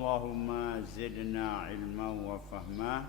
Allahumma zidna ilma wa fahma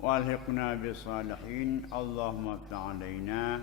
walhiqna bisalihin. Allahumma ta'alaina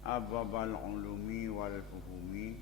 abwabal ulumi wal fuhumi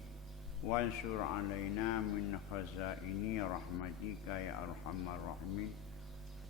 wansur alaina min khazaini rahmatika ya arhamar rahimin.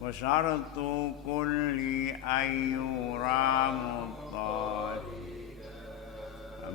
Wa syaratu kulli ayyura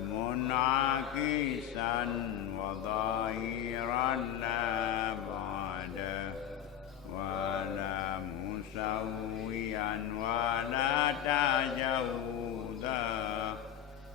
munakisan wa zahiran la ba'da wa la musawwiyan wa la tajawuda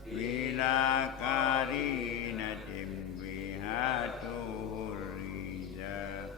bila karinatin bihatuhur rija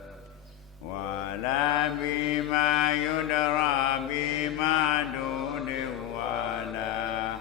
wa la bima yudra bima dudi wa la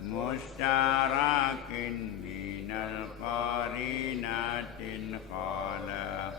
mustarakin minal qarinatin khala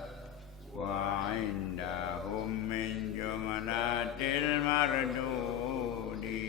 wa indahum min jumlatil mardudi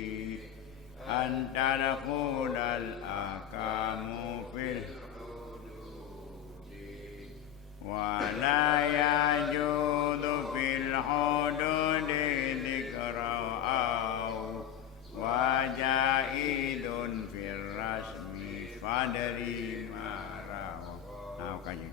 antara khudal akamu fil hududi wa la yajudu fil hududi dhikra'au wa jaidun fil rasmi fadri marau. Nah, kaji.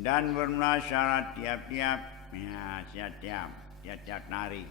Dan bermula syarat tiap-tiap tiap-tiap nari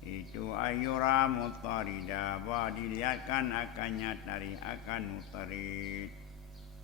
itu ayyura mutarida, bahwa dilihatkan akannya tari akan mutarid.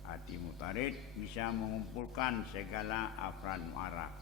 Arti mutarid bisa mengumpulkan segala afran mu'arraf.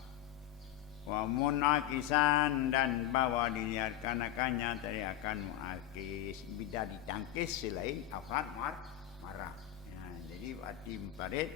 Wa munakisan, dan bahwa dilihatkan akannya tari akan mu'akis, bisa ditangkis selain afran mu'arraf. Ya, jadi arti mutarid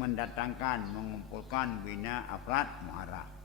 mendatangkan, mengumpulkan bina afran mu'arraf.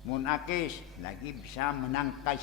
Munakis lagi bisa menangkis.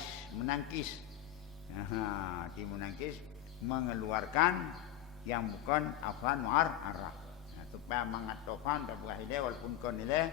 Arti menangkis mengeluarkan yang bukan afran mu'arraf. Nah, supaya mengatofan tabuah ile walaupun kon ile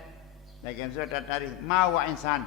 lagi sudah dari mawa insan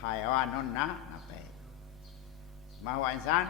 hayawanun nape mawa insan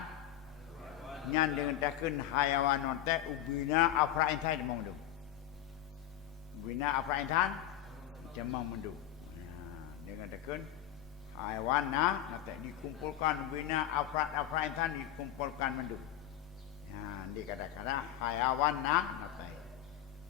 nyan dengan takun hayawanun teh ubina afran insan mong du ubina afran insan jamang mendu. Nah, dengan tekun haiwan nanti dikumpulkan bina afran insan dikumpulkan mendu. Nah, di kata-kata haiwan nanti.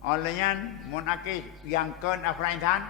Olehnya munakis yang kan afran insan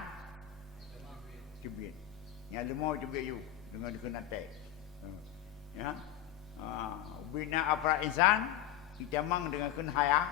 cubit. Yang lemau cubit you dengan dikun nanti. Ya. Bina afran insan dijamang dengan kun haiwan.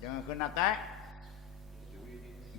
Dengan kun nanti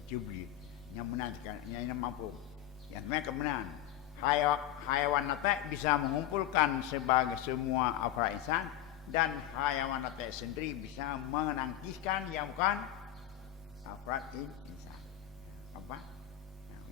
cubit. Yang menang, yang mampu, yang mereka menang. Hayawan nate bisa mengumpulkan sebagai semua afran insan, dan hayawan nate sendiri bisa menangkiskan yang bukan afran insan. Apa?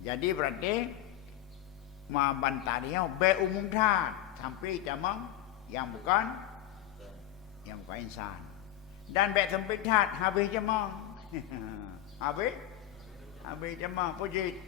Jadi berarti membantarinya be umum dah sampai jamang yang bukan insan. Dan be sampai dah habis jamang. Habis jemaah pujit.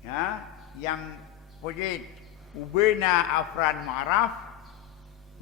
Ya, yang pujit ubina afran ma'raf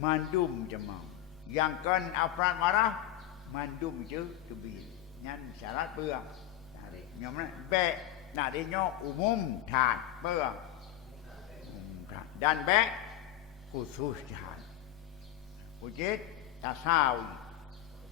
mandum jemaah. Yang kan afran ma'raf mandum je tubil. Nyan syarat beuh. Dari nyomna be nadinya umum dan beuh. Dan be khusus dan. Pujit tasawi.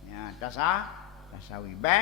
Ya, tasawi be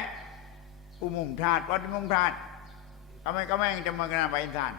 umum dhat, what umum dhat? Kami yang cuma kenapa insan?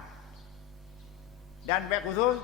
Dan be khusus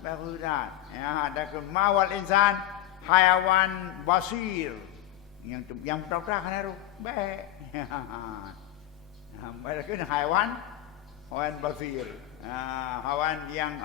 dhat. Ya, ada mawal insan hayawan basir yang tahu kan haru be. Nah, mereka hayawan basir. Awan yang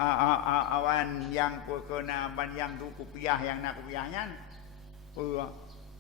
kena yang tu kupiah yang nak kupiahnya.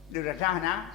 Dia dah na.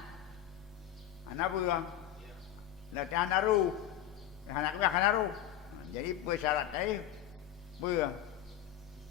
Anak buah. Latihan naru, anak naru. Jadi persyarat tadi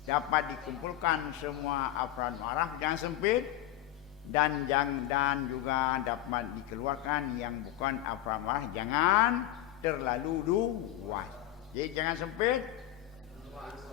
dapat dikumpulkan semua afran mu'arraf yang sempit dan juga dapat dikeluarkan yang bukan afran mu'arraf, jangan terlalu luas. Jadi jangan sempit,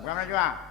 bukan juga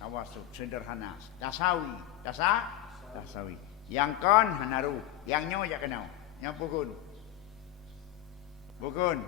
tawasud sederhana, tasawi. Yang kon hanaru, yang nyo ya kenau, yang pukul. Bukan.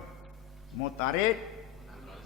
Mutarid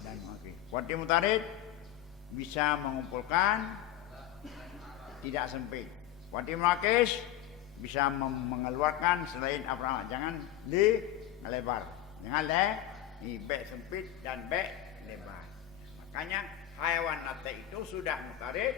dan muakis. Wati mutarid bisa mengumpulkan, tidak sempit. Wati muakis bisa mengeluarkan selain afrah. Jangan lebar. Jangan bek sempit dan bek lebar. Makanya hayawan nate itu sudah mutarid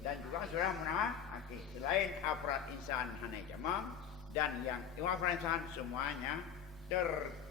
dan juga sudah muakis. Selain afrad insan hanai jamam dan yang afrad insan semuanya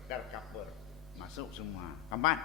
tercover, masuk semua. Keempat.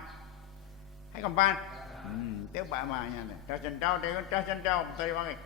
Hai keempat. Tiếp bạn mà nha. Cho chân trâu thì cho chân trâu tadi bang.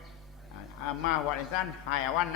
Ma warisan hayawan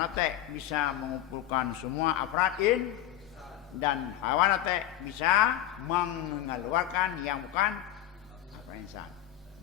nate bisa mengumpulkan semua afrad in dan hayawan nate bisa mengeluarkan yang bukan afrad insan.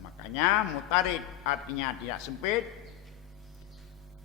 Makanya mutarid artinya tidak sempit,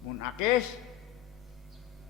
munakis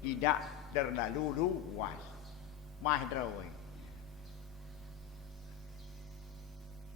tidak terlalu luas. Mahdrawi.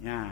Ya.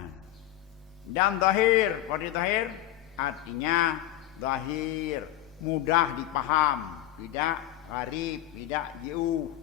Dan zahir, pada zahir artinya zahir, mudah dipaham, tidak gharib, tidak jauh.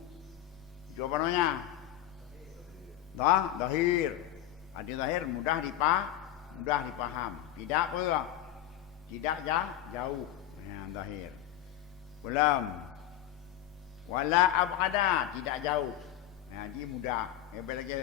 Itu apa namanya? Zahir. Arti zahir mudah dipaham, tidak apa? Tidak jauh. Ya, zahir. Belum. Wala abada, tidak jauh. Nah, dia mudah. Lagi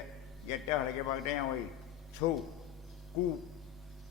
getah lagi bagainya oi. Ku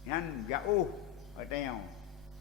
yang jauh katanya.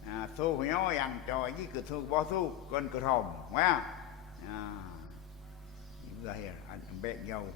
Nah, thu yang cho với cái thu bao thu con cửa hồng, phải không? Zahir, baik jauh.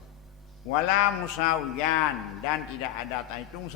Wala musawiyan dan tidak ada taitung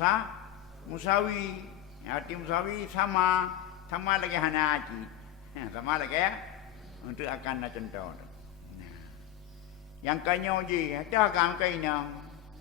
musawi. Arti musawi sama lagi hana aji. Sama lagi ya. Untuk akan nak contoh. Yang kanyo je, ada kan kainang.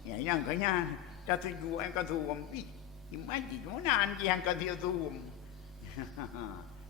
Yang kanya ta tuju ang katuwam pi. Imagine mo na anji ang katuwam.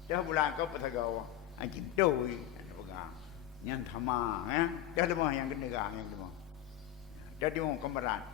Dah bulan kau petagawa. Anji doi ano baga. Yang thama, Dah demo yang kenega yang demo. Dah demo kembaran.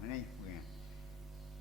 Ini.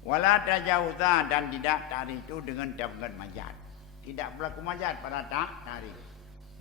Wala tajawuza dan tidak tarik itu dengan dapat majat. Tidak berlaku majat pada tarik.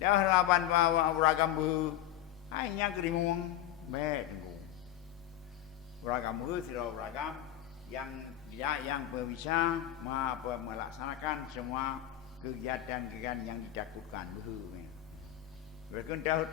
Dah laban bawa beragam bu, hanya kerimuang, tunggu. Beragam bu, sila beragam yang tidak yang bisa melaksanakan semua kegiatan yang ditakutkan bu. Berkun dah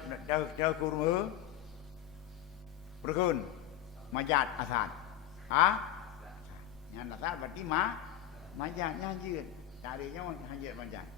kurma, berkun majat asal, Yang asal berarti majatnya hanyut, tariknya hanyut majat.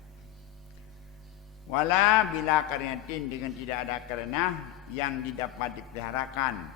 Wala bila karinatin dengan tidak ada karena yang didapat dipeliharakan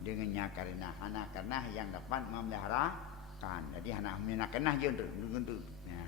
dengannya karena anak karena yang dapat memeliharakan. Jadi anak karena je untuk. Ya.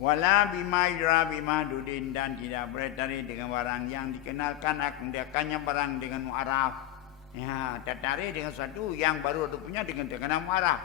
Wala bima yura bima dudin dan tidak boleh tarik dengan barang yang dikenalkan akan diakannya barang dengan mu'araf. Ya, tertarik dengan sesuatu yang baru ada punya dengan mu'araf.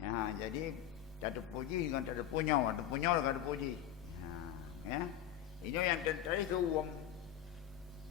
Ya, jadi tak ada puji dengan tak ada punya dengan tak ada puji. Ya, ini yang tertarik tu uang.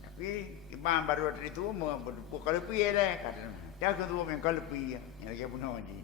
Tapi iban baru dari tu kalau pi ada kata. Dia tu yang kalau pi yang lagi puno ji.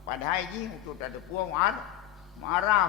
Padahal ji untuk tak ada puang marah.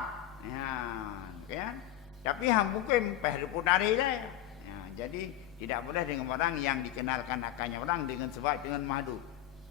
Ya, tapi hang bukan pahri dah. Ya, jadi tidak boleh dengan orang yang dikenalkan akannya orang dengan sebab dengan madu.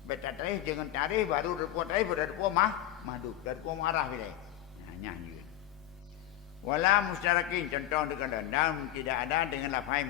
Bertarikh dengan tarikh baru repot tarikh baru repot madu, baru repot marah bila. Nyanyi. Wala mustarakin contoh dengan dalam tidak ada dengan lafai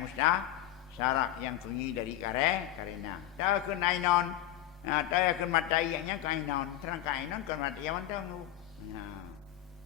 syarak yang sunyi dari karena. Dah ke nainon, dah ke matainya kainon, terang kainon ke mataian tahu.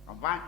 Keempat,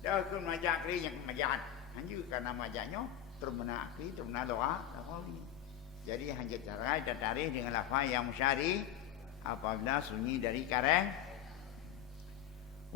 dah ke majakri yang majat, hanya karena majaknya termena akri termena doa. Jadi hanya cara tertarik dengan lafai yang musyari apabila sunyi dari karena.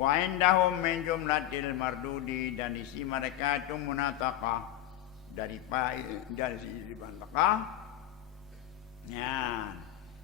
Wa indahum min jumlatil mardudi dan isi mereka itu munataqah dari sisi bantaqah. Ya,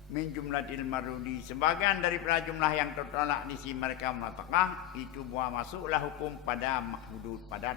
min jumlatil mardudi sebagian daripada jumlah yang tertolak di sisi mereka munataqah itu buah masuklah hukum pada hudud pada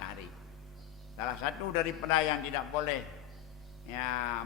tarik. Salah satu daripada yang tidak boleh ya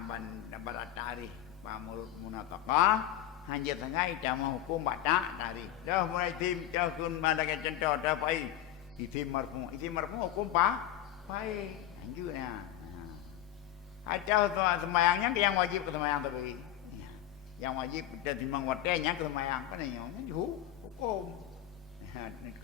pada tarik munataqah hanya sangai sama hukum batak tari. Dah mulai tim dah kun mana contoh dah pai. Itim marfu hukum baik. Anjurnya. Ada sembahyangnya yang wajib ke sembahyang tapi. Yang wajib kita timbang watenya ke sembahyang kan yang hukum.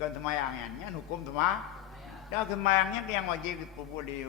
Kan sembahyangnya hukum semua. Dah sembahyangnya yang wajib dipupuk di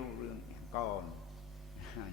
kaum.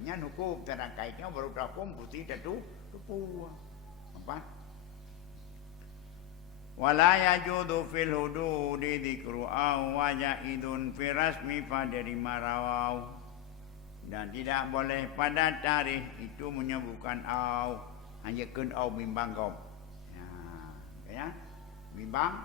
Nya hukum terkaitnya baru hukum putih tetu tupu. Apa? Wala yajudu fil hududi dzikru aw wajaidun fi rasmi fadri marawau. Dan tidak boleh pada tarikh itu menyebutkan au hanyakeun au bimbang gop. Ya, bimbang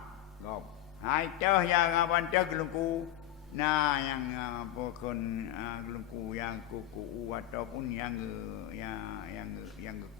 gop. Itu yang awan teh gelungku. Nah, yang bukan gelungku yang kuku ataupun yang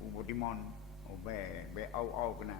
kuku timon. Oh be au kena.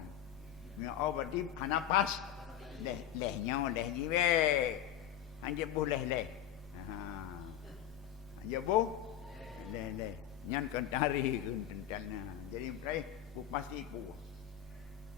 Nya au berarti hanapas lehnya leh giwe. Anje boleh leh. Anje leh. Nyan kan tari tentana. Jadi prai pasti ku.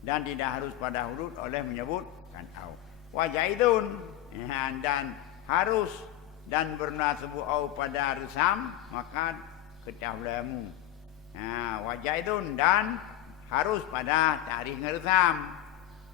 Dan tidak harus pada huruf oleh menyebutkan au. Wajaidun dan harus dan bernasbu au pada rusam maka ketahuimu. Nah, wajaidun dan harus pada tarikh ngeresam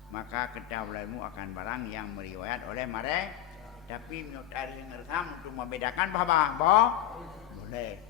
maka ketahuimu akan barang yang meriwayat oleh mereka. Tapi tarikh ngeresam untuk membedakan bahwa boleh.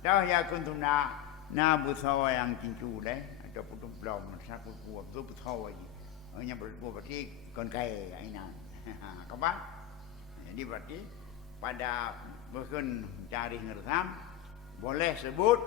Dah ya kuntuna na busawa yang cincu deh ada putus belum satu buah tu busawa ini hanya berdua berarti kon kai aina kapan jadi berarti pada bukan tarikh ngeresam boleh sebut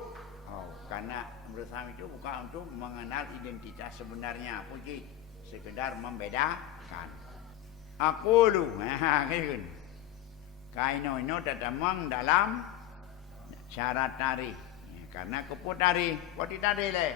karena bersama itu bukan untuk mengenal identitas sebenarnya, puji sekedar membedakan. Aku lu, gitu. Kaino ini terdapat dalam syarat tarikh, karena keput tarikh, poti tarikh le.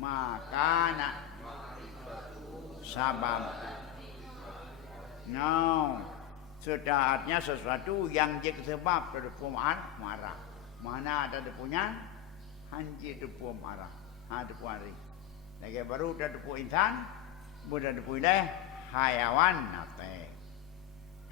Maka nak sabab. No, sedahatnya sesuatu yang jadi sebab terdepuan marah. Mana ada punya hanji depu marah, depu hari. Lagi baru dah depu insan, budak depu leh hayawan nate.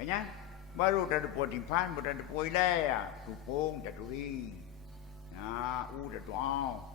Kayaknya baru dah depu timpan, budak depu leh ya tupung jaduri. Nah, dah tuau.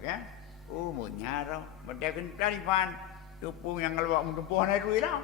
Ya, munyaro. Berdekan timpan tupung yang keluar mentumpuh naik duit lah.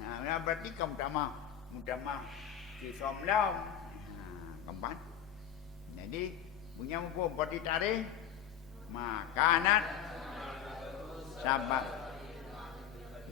Nah, berarti kamu mudamah kisom lam. Keempat. Jadi punya hukum body tarikh makanan sabab.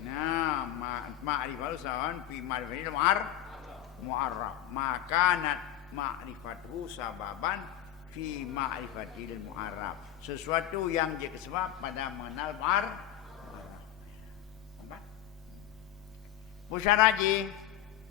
Nah, ma'rifatu sawan fi ma'rifatil mu'arraf. Makanan ma'rifatu sababan fi ma'rifatil mu'arraf. Sesuatu yang jadi sebab pada mengenal mu'arraf. Keempat. Pusyaraji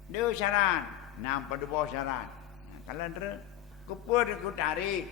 deu syarat. Nampak dua syarat. Kalau ada kupur ikut tarik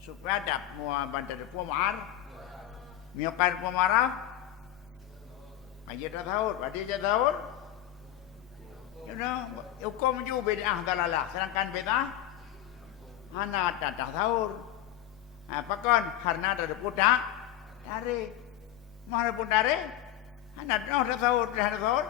supaya ada mua bantar pemar, miokar pemaraf, aja dah tahu, aja dah tahu. Hukum juga beda dalalah, sedangkan beda, hana dah tahu. Apa kan? Karena ada pudak tarik, mana pun tarik, hana dah tahu, dah tahu.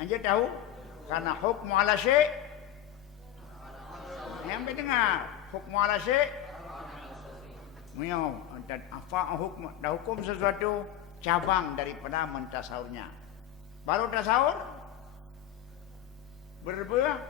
Aja tahu, karena hukum ala syai. Yang mendengar hukum ala syai' apa hukum sesuatu cabang daripada mentasawurnya. Baru tasawur berbuah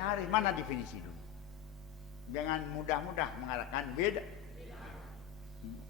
cari mana definisi dulu. Jangan mudah-mudah mengatakan beda.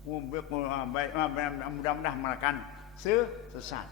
Mudah-mudah mengatakan sesat.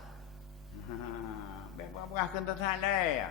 Bukan sesat ya.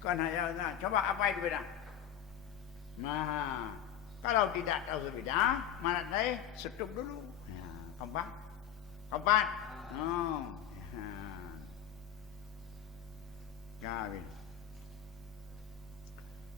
Kan hanya coba apa itu beda? Nah, kalau tidak tahu beda, mana saya setup dulu. Keempat. Kawin.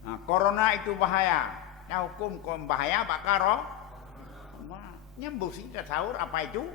Nah, corona itu bahaya. Nah, hukum bahaya bakar nyembuh sih sahur apa itu?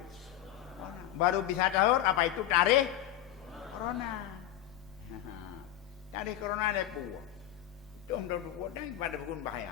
Baru bisa sahur apa itu tarikh corona. Tarikh corona ada puas. Dua daripada bukan bahaya.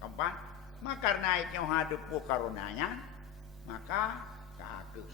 Keempat, maka karena itu hadap karonanya, maka keaku.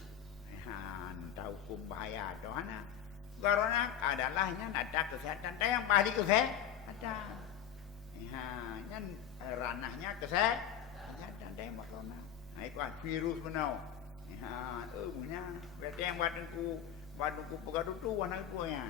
Tahu hukum bahaya doana. Corona adalahnya ada kesehatan. Yang ahli kesehatan. Ya, yang ranahnya kesehatan. Yang corona. Nah, itu virus benar. Ya, punya. Berarti yang badanku pegaduh tu anak ku ya.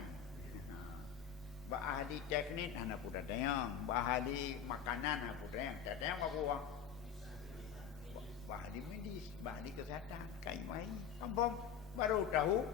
Ba ahli teknik anak pun datang. Ba ahli makanan anak pun datang. Ba buang. Ba ahli medis, ba ahli kesehatan. Kain main. Kampung baru tahu.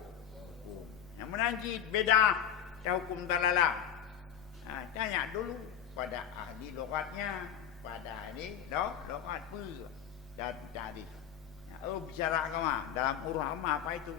Yang menanjit beda hukum talala. Tanya dulu pada ahli logatnya, pada ahli logat apa dan tadi. Bicara agama dalam urama apa itu?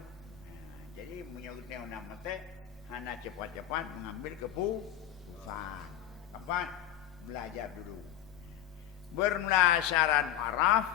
Jadi menyebutnya nama teh hanya cepat-cepat mengambil keputusan. Apa? Belajar dulu. Bermula syarat araf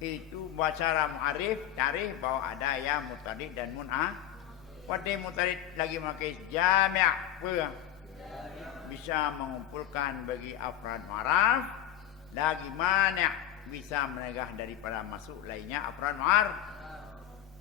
itu bacara ma'arif tarikh bahwa ada ya mutarid dan mun'ah. Pada mutarid lagi pakai jami' bisa mengumpulkan bagi afrad ma'arif, lagi mana bisa menegah daripada masuk lainnya afrad ma'arif.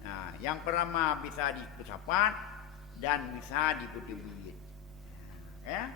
Nah, yang pertama bisa dikusapat dan bisa dibudibit. Ya,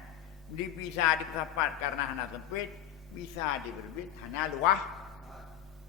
bisa dikusapat karena hana sempit, bisa diberbit hana luah.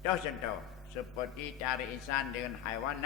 Contoh seperti cari insan dengan haiwan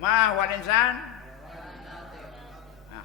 ma wal insan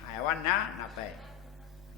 haiwan nate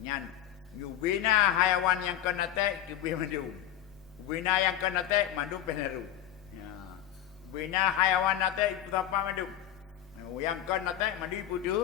nyan yubina haiwan yang kena te kibi mandu ubina yang kena te mandu peneru ya ubina haiwan nate itu apa mandu yang kena te mandu pudu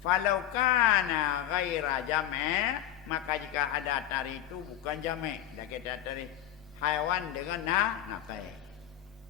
falau kana ghaira jami' maka jika ada tari itu bukan jami' lagi tari haiwan dengan nate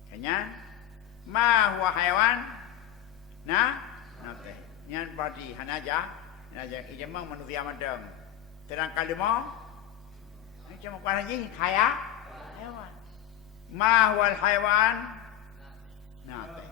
kanya ma huwa haiwan nate nyan berarti hanaja ijamang manusia madang terang kalima macam apa lagi haiwan ma huwa haiwan nate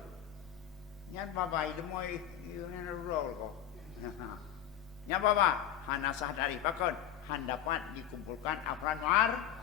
nyan baba ilmu nyan rol ko nyan baba hana sadari bakon han dapat dikumpulkan afran war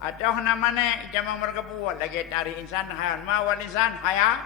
atau namanya jamang mereka buat lagi dari insan hayan mawal insan haya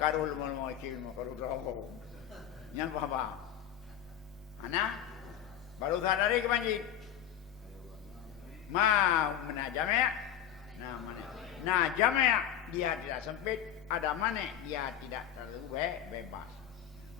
karul mulmocil karul robo nyan bapa anak baru sadari kebanjir mau menajamnya nah jamnya dia tidak sempit ada mana dia tidak terlalu bebas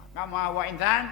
maka mawa insan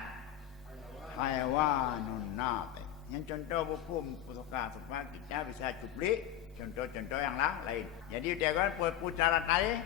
hayawanun nabe yang contoh hukum pusaka supaya kita bisa cuplik contoh-contoh yang lain. Jadi dia kan putaran tadi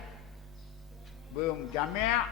belum jami'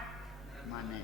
mana.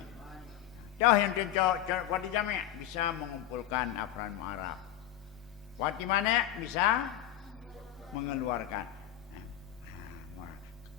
Dah yang contoh wati jami' bisa mengumpulkan afran mu'arab. Wati mana bisa mengeluarkan.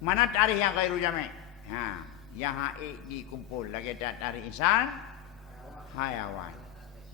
Mana tarikh yang ghairu jami'? Yang ha'i dikumpul lagi tarikh insan hayawan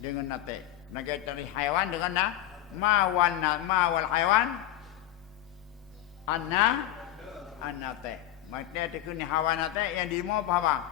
dengan nate. Lagi tarikh hayawan dengan ma wal hayawan anate makna tekun hawanate yang dimo apa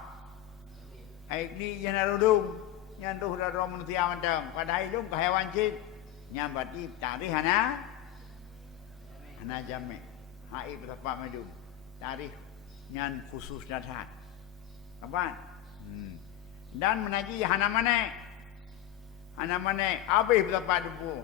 ini yang narudung yang tuh dah manusia mandang pada ilmu ke hewan cik nyambati tarikh hana jame hai betapa maju tarikh nyan khusus dasar apa dan menaji hana mana apa betapa dupu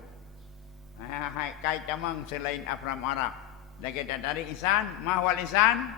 hai kai camang selain afram arab lagi dari insan, mahwal insan,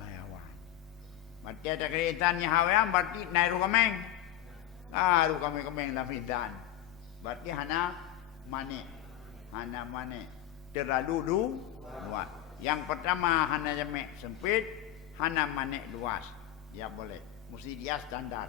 hayawan. Berarti ada kaitannya hayawan, berarti naik rukameng. Rukameng lamidan. Berarti hana mane, terlalu luas. Yang pertama hana jame sempit, hana mane luas. Ya boleh, mesti dia standar.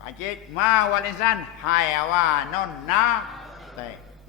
Pacit mahwal insan, hayawanon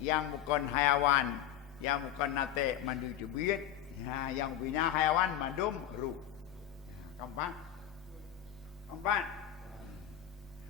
yang bukan hayawan. Yang bukan nate mandu jubit, yang bina hayawan mandum ruh. Keempat.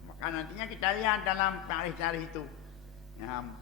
Maka nantinya kita lihat dalam tarikh itu.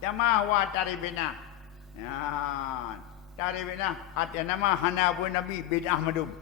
Jama wa taribina. Taribina artinya nama hana bu nabi bidah mandum.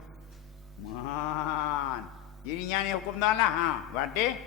Jadi ni hukum dalah. Berarti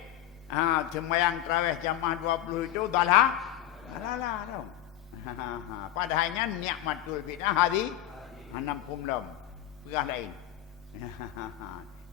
sembahyang tarawih jamaah 20 itu dalah. Dalah. Padahalnya nikmatul bid'ah hadi 60 perkara lain.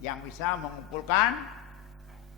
yang bisa mengumpulkan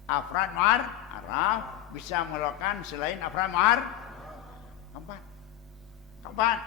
afrad mu'arraf, bisa mengeluarkan selain afrad mu'arraf. Kapan?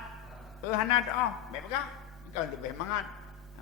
Hana doa, baik ka? Kau lebih mangan.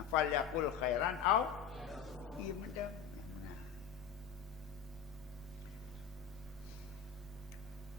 Fal yaqul khairan au iya macam.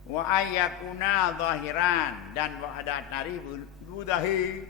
Wa ayyakuna zahiran dan wa ada tarif budahi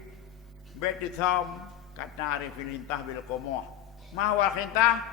betitham kata arifin intah bil qumuh. Ma wa khintah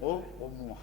qumuh.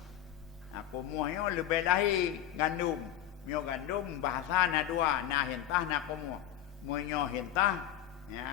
Nah, qumuhnya lebih lahi gandum. Mio gandum bahasana dua, na hintah na qumuh. Munyo hintah ya,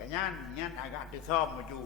kanyan agak tisam maju.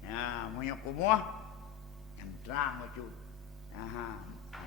Ya, munyo qumuh yang terang maju.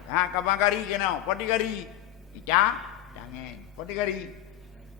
Kabang gari kenau, podi gari. Ija, jangan. Podi gari.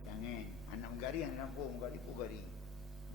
Jangan. Anak gari yang kampung, gari pu gari.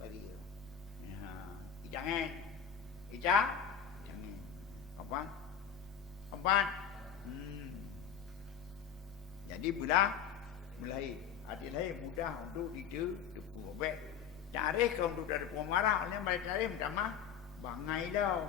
Gari. Ya, jangan. Ija, jangan. Kapan? Jadi mulai adilai mudah untuk didepu. Baik. Tarikh kau untuk dari pemarah, oleh balik tarikh mah bangai dah.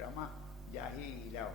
Ya, mah jahil dah.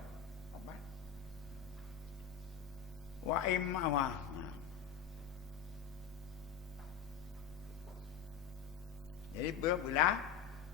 Wa imma wa jadi belah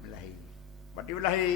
belahi berarti belahi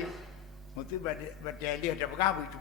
mesti berarti dia ada berapa itu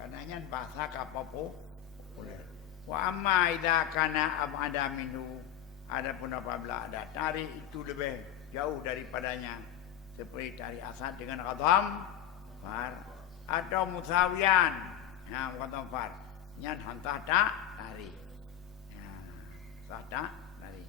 karena bahasa kapopo boleh wa amma idza kana abada minhu adapun apabila ada tarik itu lebih jauh daripadanya seperti tarik asad dengan qadam far atau musawiyan nah qadam far nyan hantah tak dari tak dari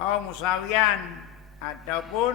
musawiyan ataupun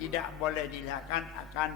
tidak boleh dilihatkan akan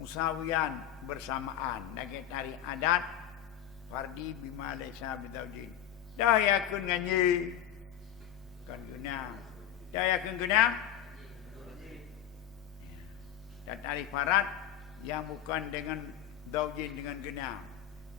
musawiyan bersamaan lagi dari adat fardi bima laysa bidawjin dah yakun nganyi kan guna dah yakun guna dan dari farad yang bukan dengan daujin dengan genap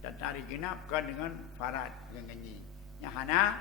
dan tarik genap kan dengan farad dengan ganyi nyahana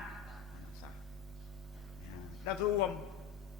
sah dah tuam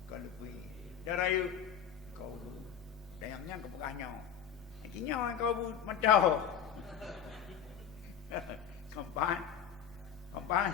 kalau pi darayu kau dayangnya kepegahnya akhirnya kau macau kampan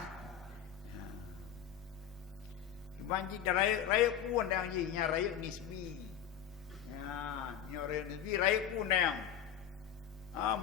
banji darayu pun dah nya rayu nisbi ya rayu nisbi rayu pun dah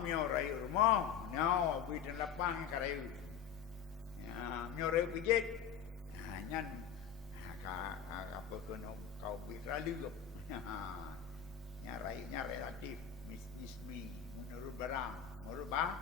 mio rayu rumah, nyaw bidan lapang karayu. Mio rayu pijit, nyan apa kau piralu, rayunya relatif, nisbi menurut barang, menurut bang.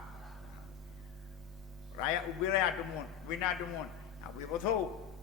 Raya ubi raya tumun, bina tumun, ubi betul,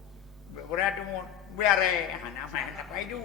raya tumun, biare, nama itu.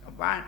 Kapan?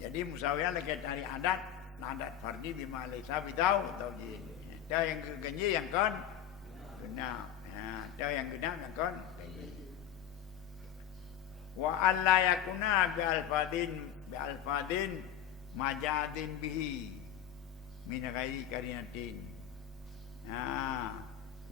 Jadi musawiyan lagi cari adat fardi bima laysa bidau tauji. Dia yang ganyi yang kan guna. Dia yang guna yang kan. Wa alla yakuna bi alfadin majadin bihi min ghairi karinatin.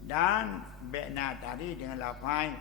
Dan bena tadi dengan lafai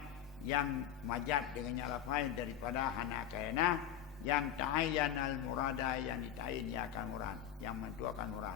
yang majad dengannya lafai daripada hana kaina yang ta'ayyan al-murada yang ditayin ya akan murad yang mentuakan murad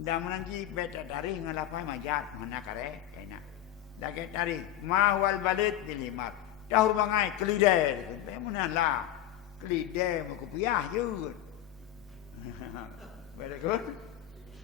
dan menanti beta dari dengan lafai majad hana kare kaina lagi dari ma wal balid bilimar dahur bangai kelidai bemunan lah kelidai makupiah juga beda kan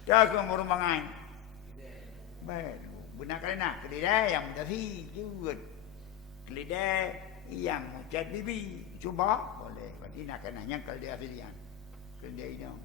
jaga murung bangai baik benar karena kelidai yang menjadi juga kelidai yang mujad bibi cuba boleh berarti nak kenanya kelidai pilihan kelidai yang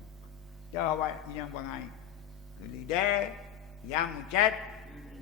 jawab yang bangai kelidai yang mujad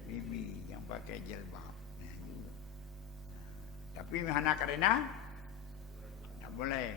bibi yang pakai jilbab tapi hana karena tak boleh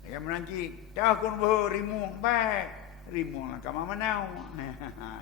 saya menanti dah kun berimung baik rimung lah kama manau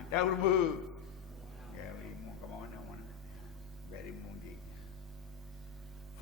dah berbu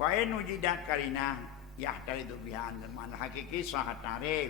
Fa'in ujidat karina yahtaridu bihan dan mana hakiki sah tarif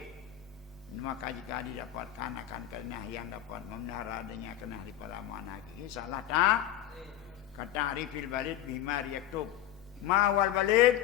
Maka jika didapatkan akan kenah yang dapat memelihara adanya kenah daripada makna hakiki, salah tak? Kata arifil balid bihimar yaktub. Ma wal balid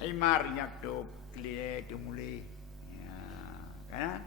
himar yaktub. Kelihatan itu mulai. Ya, kan?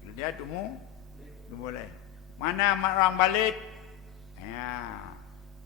Kelihatan itu boleh. Mana orang balid? Ya,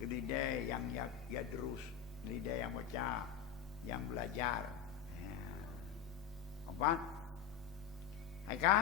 kelihatan yang yadrus, kelihatan yang baca, yang belajar. Ya. Apa? Haika?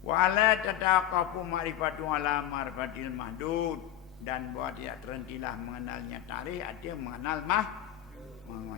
Wala tataqafu ma'rifatu ala ma'rifatil mahdud, dan bahwa tidak terhentilah mengenalnya tarikh, artinya mengenal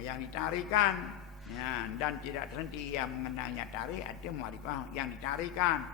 yang ditarikan. Ya, dan tidak terhenti yang mengenalnya tarikh, artinya ma'rifah yang ditarikan.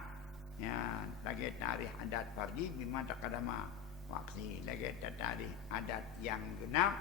Ya, lagi tarikh adat fardi bima taqaddama waqti, lagi tarikh adat yang genap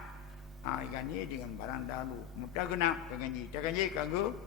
ganji dengan barang dahulu. Mudah genap ganji, tak ganji kanggo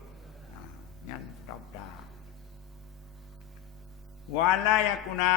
nyan tabda. Wala yakuna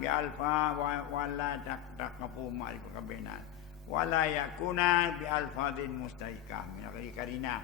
bi alfa wala taqafu ma'rifah kabinan. Wala yakuna bi alfadin mustahikah min karina,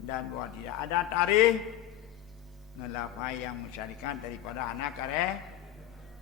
dan bahwa tidak ada tarikh ngelafai yang mensyarikan daripada anak kare.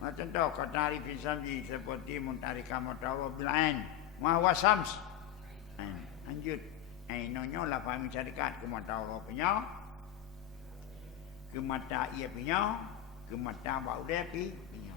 Contoh kata arifin samji seperti mentarika mutawwa bil ain wa huwa sams. Lanjut. Ainonyo lafai mensyarikan ke mutawwa punya, ke mata ia punya, ke mata baude punya.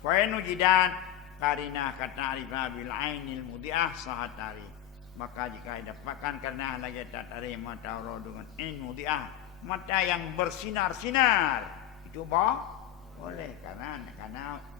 Fa inu jidat karina kata arifah bil ainil mudiah sahatari. Maka jika didapatkan karena lagi tatari mutawwa dengan ain mudiah, mata yang bersinar-sinar, itu boleh karena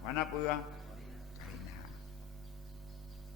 mana pula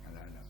karena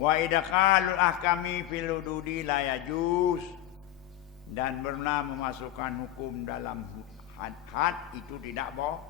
wa idkhalul ahkami fil hududi la yajuz, dan benar memasukkan hukum dalam had itu tidak boleh.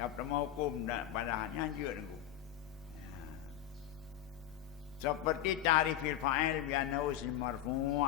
Dapat hukum pada hadnya anjur. Seperti ta'rifil fa'il bi annahu ism marfu',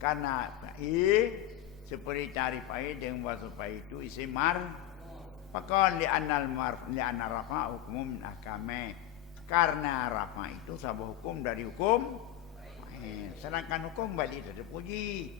karena seperti ta'rif fa'il dengan bahasa fa'il itu isim faqal li annal marfu' li anna rafa' hukum min ahkami, karena rafa' itu sebuah hukum dari hukum fa'il, sedangkan hukum balik dari puji.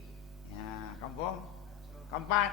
Ya, kampung keempat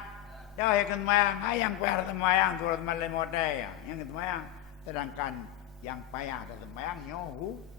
dah yang kemayang hayang payah kemayang turut malai modai yang kemayang, sedangkan yang payah kemayang nyohu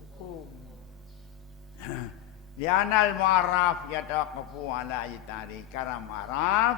lianal mu'arraf yataqafu ala itari, karena mu'arraf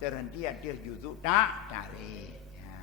terhenti ada juzuk tak tarik. Ya.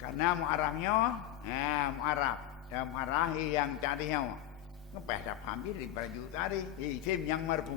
Karena mu'arrafnya mu'arraf dan mu'arrahi yang tadinya ngepeh dah ambil daripada juzuk tarik isim yang marfu,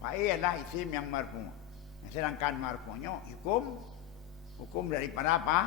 fa'il adalah isim yang marfu, sedangkan marfu'nya hukum daripada apa?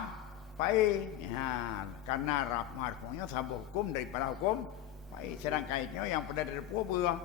Fa'il. Ya, karena raf marfu'nya sabuk hukum daripada hukum fa'il, sedang kaitnya yang pada dari buah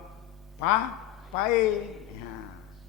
fa'il. Ya,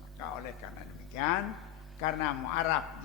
maka oleh karena demikian, karena mu'arraf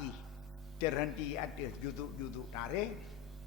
terhenti ada juzuk tarik,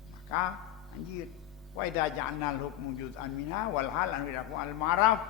maka anjir wa idza ja'alnal hukmu juz'an minha wal hal an yaqu al ma'raf,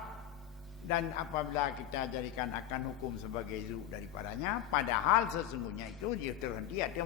dan apabila kita jadikan akan hukum sebagai juzuk daripadanya, padahal sesungguhnya itu dia terhenti ada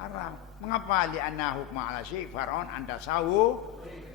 haram. Mengapa? Li'anna hukma ala syai' far'un anta sawu,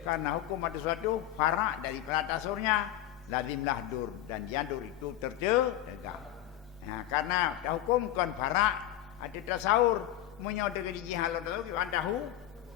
karena hukum ada sesuatu fara' daripada tasurnya, lazimlah dur, dan dia dur itu tertegak. Nah, karena hukum kan fara' ada tasawur, menyodek di jihalon itu andahu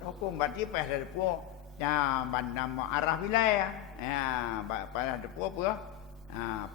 hukum berarti pada depo ya bandam arah wilayah. Ya, pada depo apa?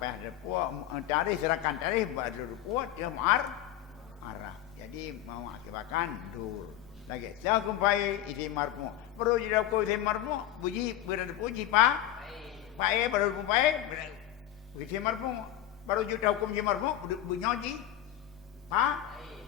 Pada depo tarikh serahkan tarikh pada depo dia arah. Jadi mau akibatkan dur. Lagi saya kumpai isim marfu. Perlu jadi aku isim marfu, puji berada puji pak. Pak baru kumpai isim marfu. Baru juta hukum isim marfu bunyi. Pak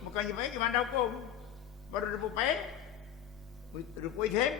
bukan kumpai gimana hukum? Baru kumpai rupu isim.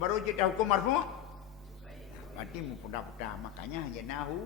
Baru juta hukum marfu. Berarti mudah-mudah, makanya hanya nahu.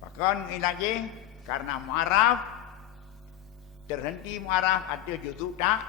Bahkan ini lagi karena mu'arraf terhenti mu'arraf ada juzuk tak.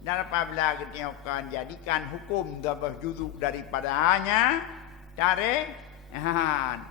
Dan apabila kita akan jadikan hukum dabah juzuk daripadanya tarik,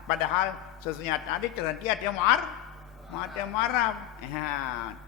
padahal sesungguhnya tadi terhenti ada mu'arraf.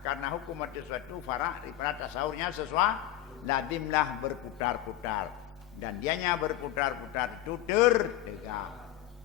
Karena hukum ada sesuatu farah daripada tasawurnya sesuatu lazimlah berputar-putar. dan dianya berputar-putar itu tegak.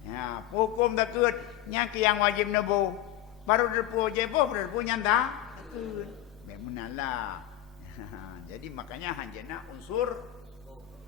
Ya, hukum takut nyaki yang wajib nebu. Baru derpu jebo derpu nyanda takut. Memenalah. Jadi makanya hanjana unsur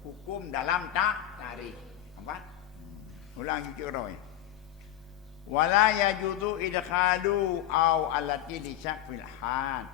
hukum dalam tarik. Empat. Ulang kira ya. Wala yajuzu idkhalu au allati li syaqfil had.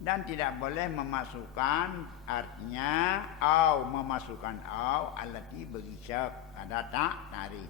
Dan tidak boleh memasukkan artinya au memasukkan au allati bagi syak ada tarik.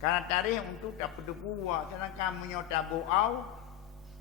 Karena tarik untuk tak berdepu, sedangkan menyotabu au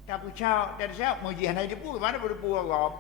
tak pucau dari siapa mujian aja depu mana berdepu gop.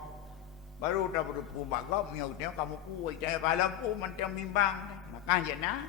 Baru tak berdepu bagop menyotnya kamu kuat saya balamku mentang mimbang. Maka jena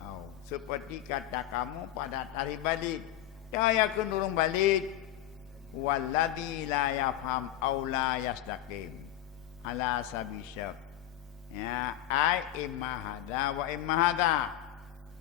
au seperti kata kamu pada tarik balik. Saya kendurung balik. Walladzi la yafham au la yastaqim ala sabisyak. Ya, ai imma hada wa imma hada.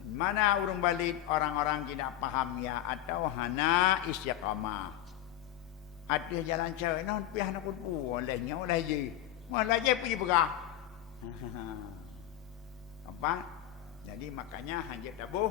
Mana urung balik orang-orang tidak paham ya atau hana istiqamah. Ada jalan cewek non pihak nak pun olehnya oleh je. Malah je pergi pegah. Apa? Jadi makanya hanya tabuh.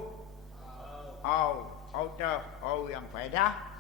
Au yang faedah.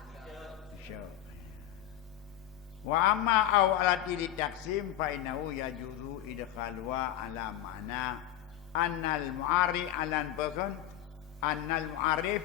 Wa amma au alati litaksim fa innahu yajuzu idkhalwa ala ma'na annal mu'arif alan bakan annal mu'arif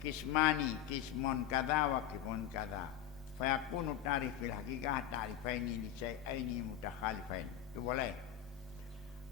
kismani kismun kadha wa kismun kadha fa yakunu tarif fil haqiqah tarifaini li syai'aini mutakhalifain. Itu boleh.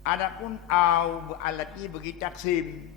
Adapun au alati bagi taksim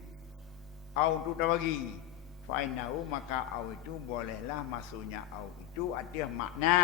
au tu tak bagi fa innahu maka au itu bolehlah maksudnya au itu ada makna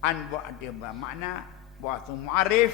an buat ada makna buat mu'arif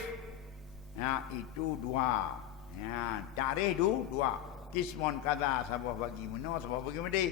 ya itu dua. Ya, tarikh dua. Kismon kada sabah bagi meno, sabah bagi medi.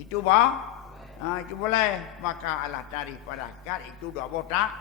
Itu itu boleh. Maka Allah tarikh pada hakikat itu dua botak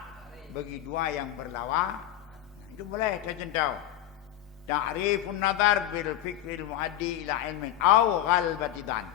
bagi dua yang berlawan. Itu boleh terjentau. Ta'rifun nazar bil fikril muaddi ila ilmin au ghalbatidan.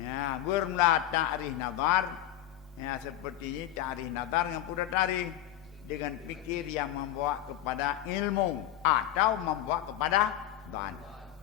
Ya, bermula ta'rif nazar. Ya, seperti ini ta'rif nazar yang pura tarikh dengan fikir yang membawa kepada ilmu atau membawa kepada dhan.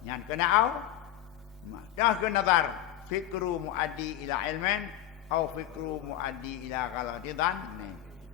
Yang kena au dah kena nazar fikru muaddi ila ilmin atau fikru muaddi ila ghalatidan.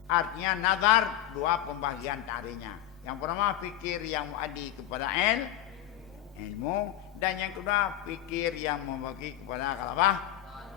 Artinya nazar dua pembagian tarinya. Yang pertama fikir yang muaddi kepada ilmu dan yang kedua fikir yang membagi kepada kalabah.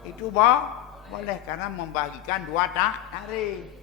Itu boleh karena membagikan dua tarik.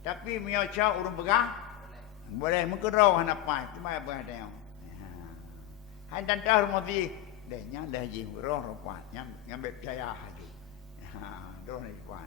Tapi menyoca urung pegah boleh mengkerau hanapan cuma apa ada yang hai dan dah mesti dehnya dah ji roh rupan yang percaya haju doh ni kuan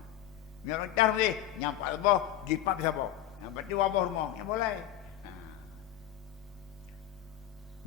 nyor dah mesti nyampak boh gipap siapa yang berarti wabah rumah yang boleh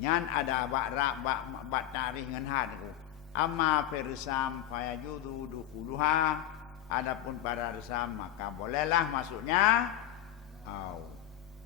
nyan ada bak tarikh ngan had ku amma firsam fayajudu dukhuluha. Adapun pada resam maka bolehlah masuknya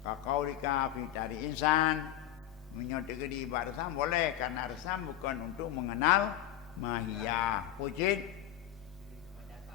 kaqaulika fi tari insan menyodek di resam boleh karena resam bukan untuk mengenal mahiyah wujud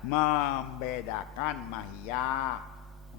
membedakan mahiyah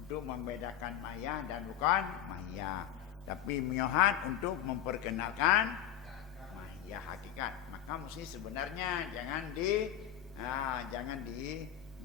untuk membedakan mahiyah dan bukan mahiyah tapi miohat untuk memperkenalkan mahiyah hakikat. Maka mesti sebenarnya jangan di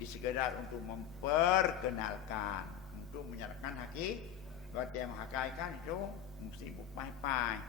sekedar untuk memperkenalkan, untuk menyatakan hakikat yang hakikat itu mesti bupai-pai.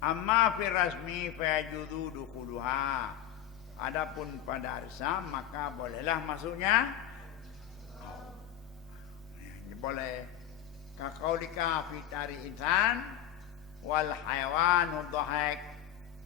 Amma fi rasmi fa yajuzu dukhuluha. Adapun pada arsam maka bolehlah masuknya. Boleh. Kaqaulika fi tari insan wal hayawanu dhahik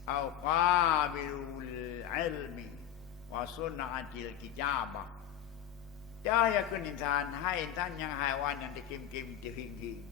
au qabilul ilmi wa sunnatil kitabah. Dia yakun insan, hai insan yang haiwan yang dikim-kim dihingi.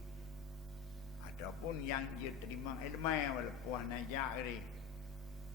Adapun yang dia terima ilmu walaupun najari.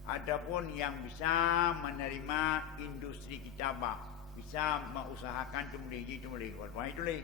Adapun yang bisa menerima industri kitabah, bisa mengusahakan cumli walaupun itu leh.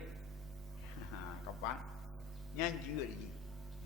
Kapan? Yang juga lagi.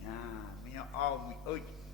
Ya, punya mi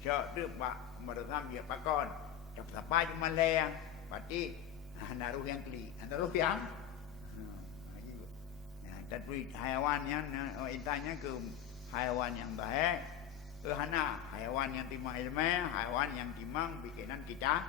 cak dia pak meresam dia pakon. Tak sampai cuma leh. Pati naruh yang keli, naruh yang tapi haiwan yang intanya ke haiwan yang baik, hana haiwan yang timang ilmu, haiwan yang timang bikinan kita.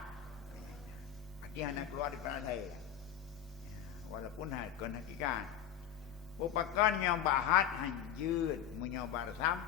Berarti hana keluar daripada saya. Walaupun hakun hakikat. Upakan yang bahat hanjud menyobar sam.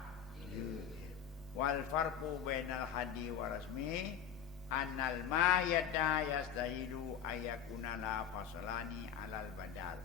Wal farqu bainal hadi wa rasmi annal ma yata yastahilu ayakuna la fasalani alal badal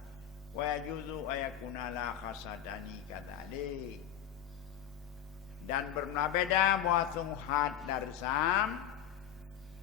wa yajuzu ayakuna la khasadani kadzalik. Dan berbeda muasung had darsam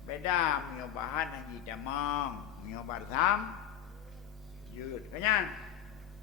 beda menyobahan haji damang menyobar sam yud kanyan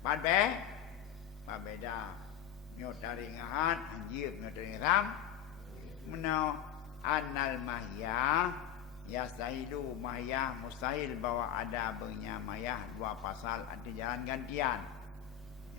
pan be beda nyotari ngahan anjir nyotari sam menau anal mahya yastahilu mahya mustahil bahwa ada bernya mahya dua pasal ada jalan gantian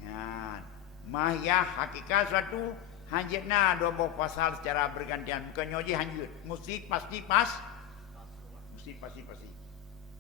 ya mahya hakikat suatu hanjitna dua buah pasal secara bergantian bukan nyoji hanjut mesti pasti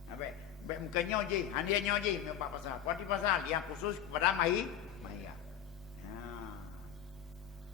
abe bukan nyoji handia nyoji empat pasal kuati pasal yang khusus kepada mahya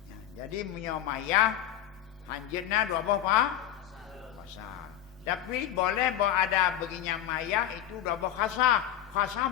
ya, jadi mahya hanjitna dua buah pasal. Tapi boleh bahwa ada begini maya itu dua buah khasah. Khasah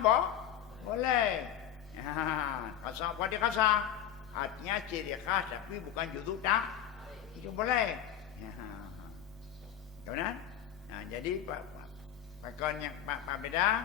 boleh. Ya, khasah kuat khasah. Artinya ciri khas tapi bukan juzuk tak. Itu boleh. Ya. Kemudian, nah, jadi pakaian yang pak beda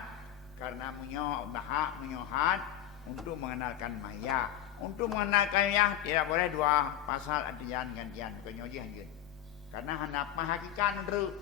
karena menyohat untuk mengenalkan maya. Untuk mengenalkan ya tidak boleh dua pasal ada jalan gantian penyoji hanjut. Karena hendak hakikat ru.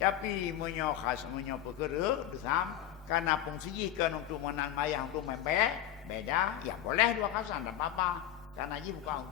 Tapi menyokhas menyopekere desam karena fungsikan untuk mengenal maya untuk beda ya boleh dua pasal tak apa-apa. Karena ini bukan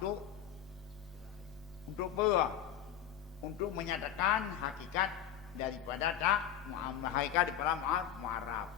untuk menyatakan hakikat daripada tak hakikat daripada mu'arraf.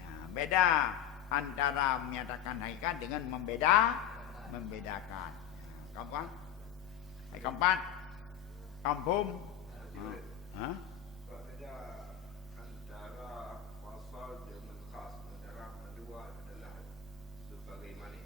Ya, beda antara menyatakan hakikat dengan membedakan. Kampung? Hai keempat. Kampung. Beda antara fasal dengan khas antara kedua adalah sebagaimana.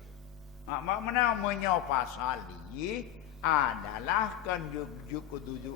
Mana menyopasal ini adalah kan juk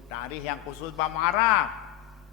tarikh yang khusus bamarah.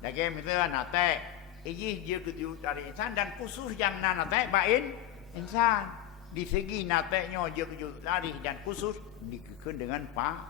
Lagi misalnya nate ini dia ketujuh dari insan dan khusus yang nate bain insan. Di segi nateknya dia ketujuh dari dan khusus dikekan dengan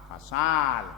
pasal.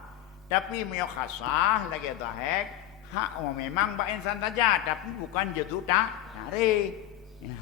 Tapi meo khasah lagi tahek hak memang bain insan saja tapi bukan judul tarikh. Ya,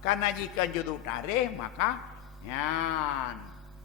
karena jika judul tarikh maka ya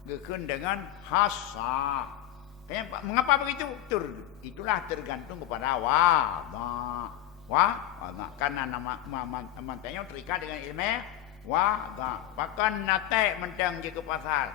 dikekan dengan khasah. Mengapa begitu? Itulah tergantung kepada karena nama mantanya terikat dengan ilmu bahkan nate mentang ke pasar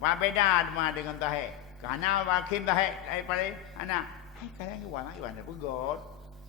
beda dengan tahe karena wakin tahe daripada anak kalian ni warna pegot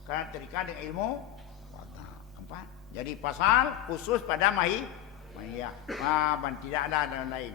karena terikat dengan ilmu keempat jadi pasal khusus pada mahiyah tidak ada dan lain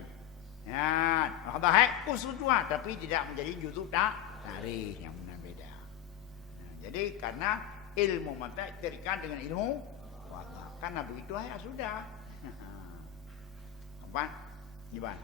ya tahe khusus juga tapi tidak menjadi juzuk tarikh yang berbeda jadi karena ilmu mata terikat dengan ilmu wata. Karena begitu ya sudah. Apa? Gimana?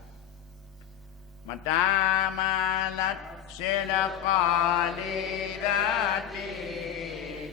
Mata malat silaqali dhati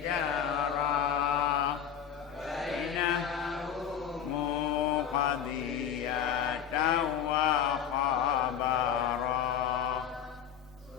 jara bainahu muqadiyatan wa khabara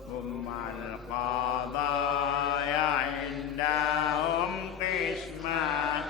ummal qadaya indahum qisman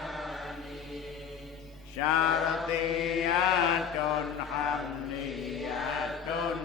syartiyatun hamliyatun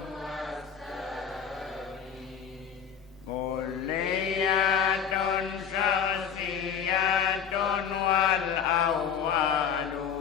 kulliyatun syaksiyatun wal awwalu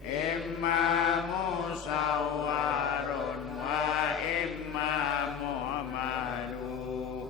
imma musawwarun wa imma mu'malu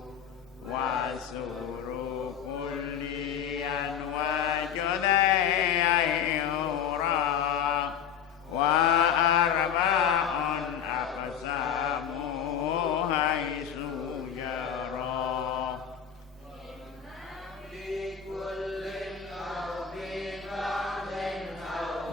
wasuru kulliyan wa judayayura wa arba'un aqsamu haisu jara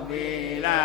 bila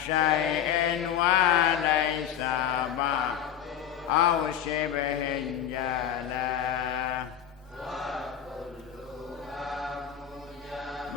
syai'in wala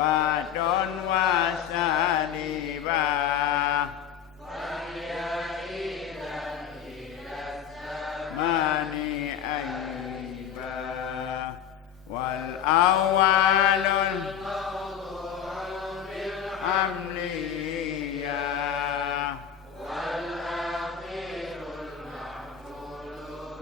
batun wasaliba mani aiba wal awalul amliya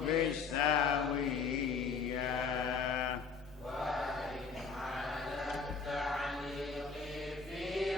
bisawiya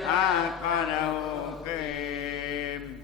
aqalahu qim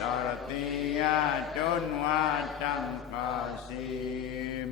sartiyatun wa tangqasim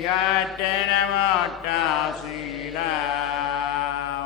ya tena mutasila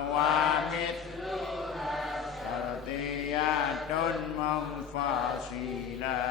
wa mithluha sartiyatun munfasila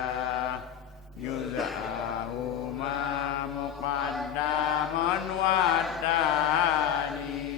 yuz'ahu ma muqaddaman wa tali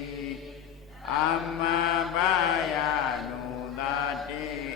amma bayanu dhati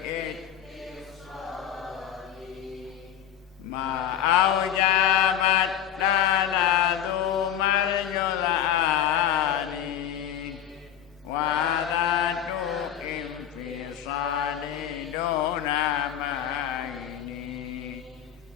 ma aujabat laladu marjulani wa dhatu infisali duna maini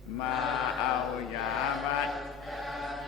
ma aujabat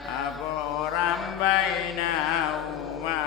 aburam bainahuma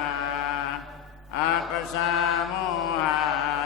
aqsamuha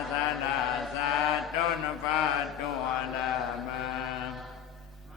salasatun fatu alama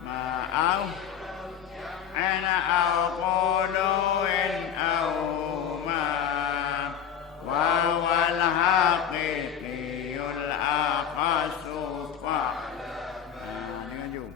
ma'au ana aquluin awma wa wal haqiqiyul akhasu dengan jum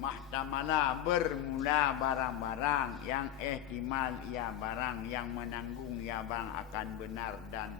mahtamala bermula barang-barang yang ihtimal ia barang yang menanggung ia barang akan benar dan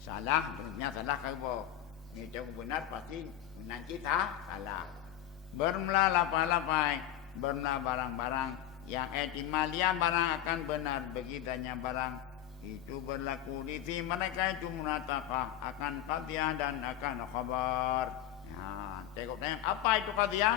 salah. Benarnya salah kalau kita benar pasti nanti tak salah. Bermula lapai-lapai bermula barang-barang yang ihtimal ia barang akan benar begitanya barang itu berlaku di mereka itu munatakah akan qadiyah dan akan khabar. Ya, tengoknya apa itu qadiyah?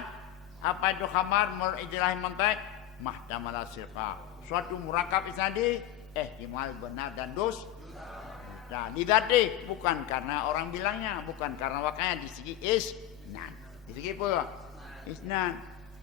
Apa itu khabar menurut istilah mantik? Mahtamala sirqa. Suatu murakab isnadi ihtimal benar dan dos. Nah, lidati bukan karena orang bilangnya, bukan karena wakanya di segi isnad. Di segi apa? Isnad.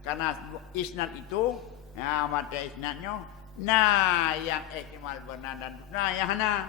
Karena isnad itu ya mata isnadnya nah yang ihtimal benar dan nah yang mana?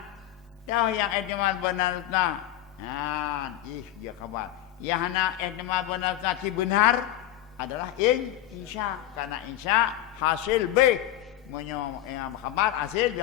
Yang ihtimal benar nah. Nah, dia khabar. Yang mana ihtimal benar si benar adalah insya karena insya hasil B khabar hasil B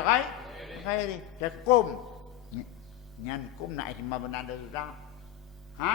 khairi takum nyan kum na ihtimal benar dah ha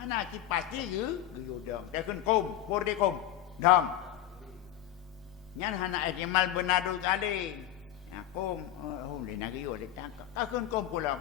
ana ki pasti ge dong dah kun kum por de kum dam nyan hana ihtimal benar tadi ya kum le nak yo de tak kun kum pula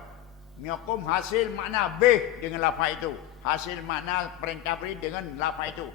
nyokum hasil makna B dengan lafaz itu hasil makna perintah beri dengan lafaz itu.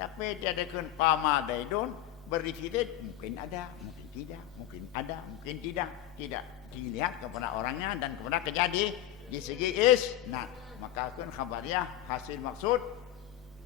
Tapi dia ada qama daidun berifidat mungkin ada, mungkin tidak, mungkin ada, mungkin tidak. Tidak dilihat kepada orangnya dan kepada kejadian di segi isnad. Maka kun khabariyah hasil maksud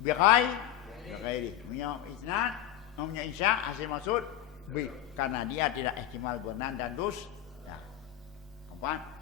bighairi. Punya isnad, punya insya hasil maksud bi karena dia tidak ihtimal benar dan dus. Ya. Apa?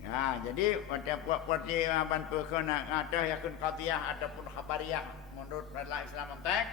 Ya, jadi pada puati aban perkena ada yakun qadiyah ataupun khabariyah menurut dalam Islam tek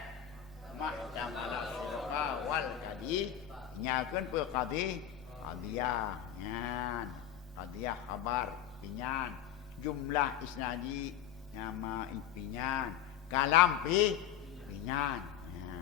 mahtamala sirqa wal qadi nyakeun pe qadiyah nyan qadiyah khabar pinyan jumlah isnadi nama pinyan kalam pinyan ya.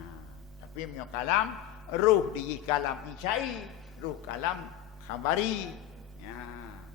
Tapi punya kalam ruh di kalam insai ruh kalam khabari ya.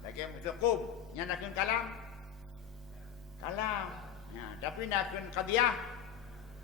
Lagi musukum yang nakun kalam ya, tapi nakun qadiyah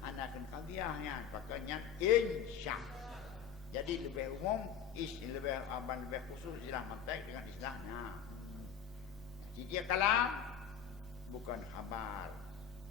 anakun qadiyah ya pakainya insya. Jadi lebih umum lebih lebih khusus istilah mantik dengan istilahnya. Jadi dia kalam bukan khabar,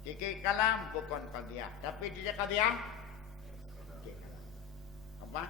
jadi kalam bukan qadiyah, tapi dia qadiyah apa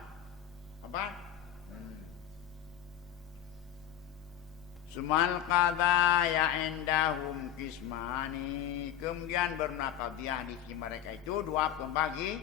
Sumal qadaya indahum kismani. Kemudian bermula qadiyah di sisi mereka itu dua pembagi.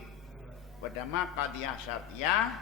Pertama qadiyah syartiyah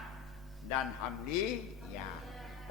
dan hamliyah.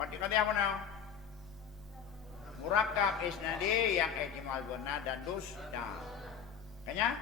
Berarti qadiyah apa nama? Murakkab isnadi yang ihtimal benar dan dusta. Kayaknya?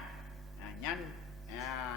Nah, nyan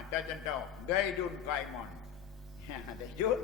contoh gaidun kaimun. Gaidun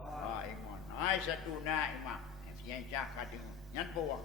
kaimun. Aisyatuna imam. Yang cah kadimu. Nyan buah.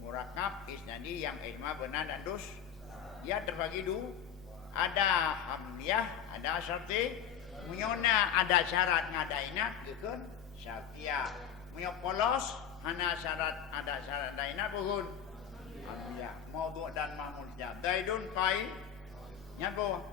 Murakkab isnadi yang ihtimal benar dan dusta. Dia terbagi dua. Ada hamliyah, ada syarti. Munyona ada syarat ngadaina gekeun syartiyah. Munyo polos hana syarat ada syarat daina buhun hamliyah. Maudhu' dan mahmul jab. Zaidun qaim nyabo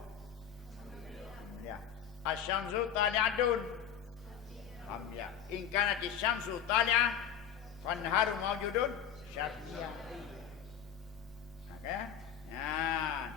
hamliyah. Asy-syamsu tali'atun hamliyah. In kanat asy-syamsu tali'ah fanharu mawjudun syartiyah. Oke? Nah,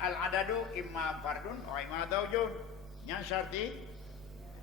al-adadu imma fardun wa imma zawjun. Yang syarti.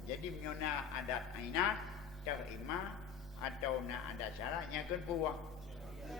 Jadi menyona adat ainat terima atau nak ada syaratnya kedua.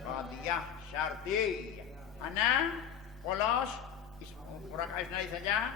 Qadiyah syarti. Ana polos kurang isnadi saja.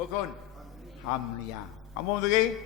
Bukan hamliyah. Kamu lagi?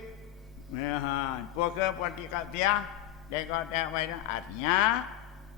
Ya, puaka parti qadiyah dan qadiyah mana? Artinya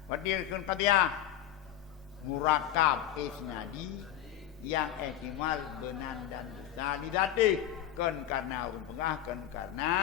parti qadiyah murakkab isnadi yang ihtimal benar dan dusta lidati kan karena urun pengah kan karena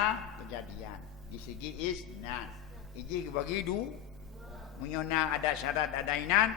kejadian di segi isnad iki bagi du munyona ada syarat ada inan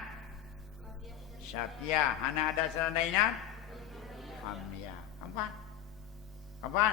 syartiyah hana ada syarat ada inan hamliyah apa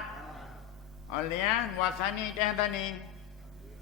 olian wasani tani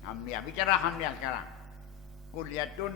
hamliyah bicara hamliyah sekarang kulliyatun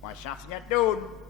wa syakhsiyatun.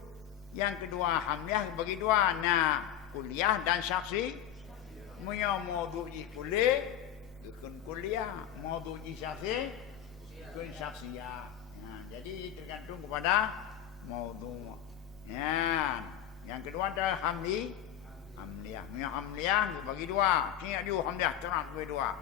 Yang kedua hamliyah bagi dua. Nah, kuliah dan saksi. Munya maudhu'i kuliah, ikun kuliah. Maudhu'i saksi, ikun saksiyah. Nah, jadi tergantung kepada maudhu'. Ya. Yang kedua ada hamliyah. Munya hamliyah bagi dua. Sini ada hamliyah terang bagi dua.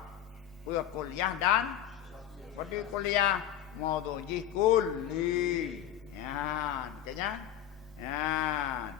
Kuliah dan pada kuliah maudhu'i kulli. Ya, kayaknya. Ya,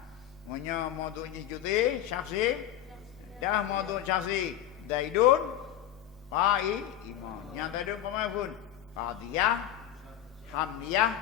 punya maudhu'nya judi syakhsi dah maudhu' syakhsi daidun iman yang daidun pemafun qadiyah hamliyah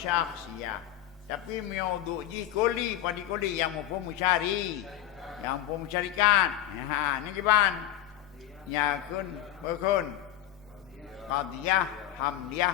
syakhsiyah tapi maudhu'nya kulli pada kulli yang mafhum musyari yang mafhum musyarikan. Ha ni kiban ya kun bakun qadiyah hamliyah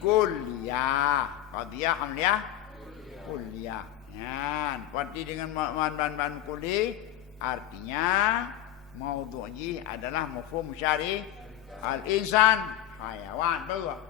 kulliyah qadiyah hamliyah kuliah. Ya, berarti dengan man kuli artinya maudhu'i adalah mafhum syari al-insan hayawan betul.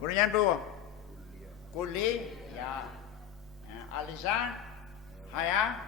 Kemudian tu kuli ya al-insan haya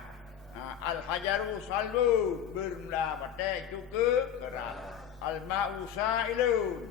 al-hajaru salbu bermula batai juga keras al-ma'u sa'ilun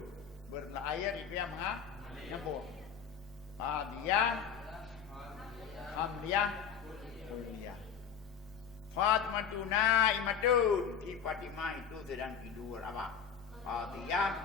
bermula air itu yang mengampun qadiyah hamliyah kuliah. Fatmatuna imatun. Si Fatimah itu sedang tidur apa? Qadiyah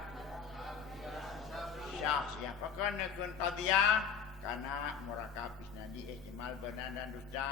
syakhsiyah. Pakana kun qadiyah karena murakkab isnadi ihtimal benar dan dusta.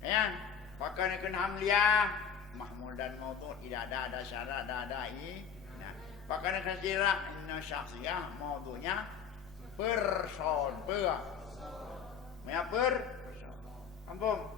Ya. Pakana kun hamliyah mahmul dan maudhu' tidak ada syarat ada ini. Nah, pakana kasira inna syakhsiyah maudhu'nya person Maya kampung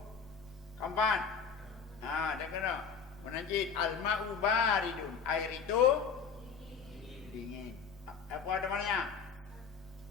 kampan. Nah, dia kena menanjid al-ma'u baridun. Air itu dingin. Apa ada maknanya?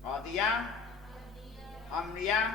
Qadiyah hamliyah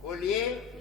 kuliah.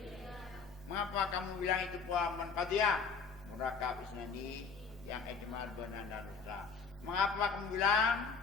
Mengapa kamu bilang itu puaman qadiyah? Murakkab isnadi yang ihtimal benar dan dusta. Mengapa kamu bilang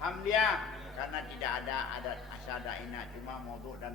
hamliyah? Karena tidak ada adat asada ina cuma maudhu' dan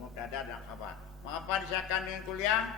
mubtada dan khabar. Mengapa disahkan dengan kuliah?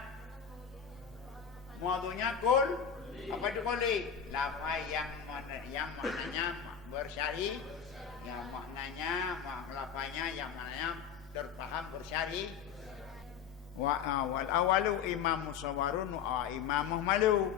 Maudhu'nya kul. Apa itu kuli? Lafaz yang maknanya bersyari, yang maknanya lafaznya yang maknanya terpaham bersyari. Wal awalu imam musawwarun wa imam muhmalu.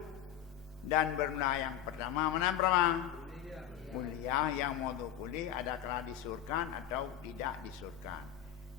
Dan bermula yang pertama mana pertama? kuliah. Yang maudhu kulli ada kala disurkan atau tidak disurkan.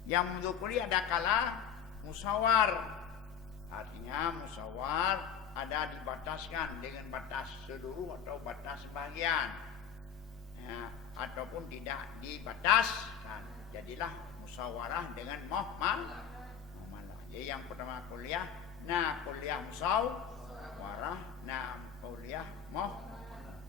Yang maudhu kulli ada kala musawar. Artinya musawar ada dibataskan dengan batas seluruh atau batas sebagian, ya, ataupun tidak dibataskan. Jadilah musawarah dengan muhmalah. Jadi yang pertama kuliah, kuliah musawarah, kuliah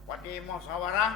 pada musawarah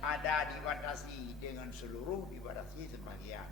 ada dibatasi dengan seluruh, dibatasi sebagian.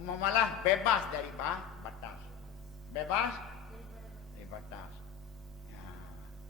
Muamalah bebas dari batas. Bebas dari batas.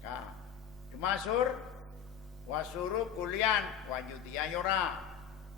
Ya. Tumasur wasuru kulian wajudiya yura,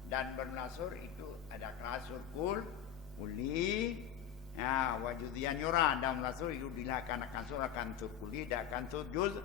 dan bernasur itu ada klasur kuli, ya, wajudiya yura, dan bernasur itu dilaksanakan sur akan sur kuli dan akan sur juz.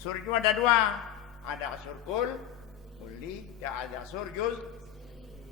Sur itu ada dua, ada sur kuli dan ada sur juz.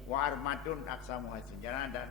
Wa armatun aksamu sejarah, dan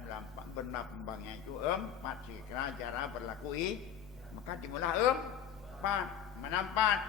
benar pembangnya itu empat sikra cara berlaku maka dimulai empat menampat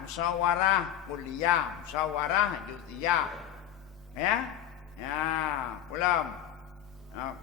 musawarah kuliah, musawarah juziyah, pulang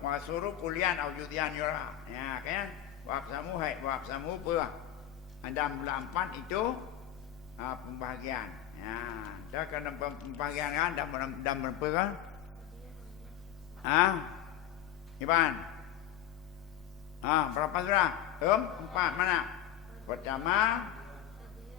wasuru kuliah au juziyah yura, kan waksamu ada mula empat itu pembahagian. Dah kena pembagian kan dan berapa kan? Iban. Berapa sudah? Empat mana? Pertama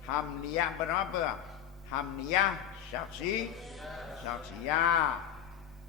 hamliyah berapa? Hamliyah saksiyah.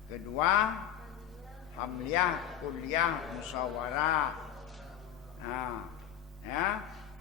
Kedua hamliyah kuliah musawarah.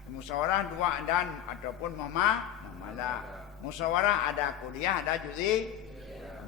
Musawarah dua dan ataupun muamalah. Musawarah ada kuliah, ada juzi.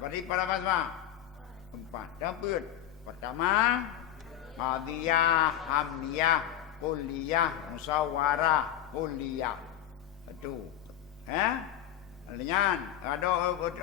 Berarti pada pasma empat. Dapat pertama qadiyah, hamliyah, kuliah, musawarah, kuliah. Itu. Alinyan ada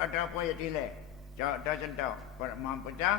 apa ya dile. Dah contoh. Mampu dah.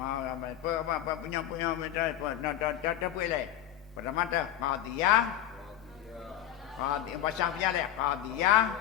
Apa punya dah boleh. Pertama dah qadiyah. Bahasa dia qadiyah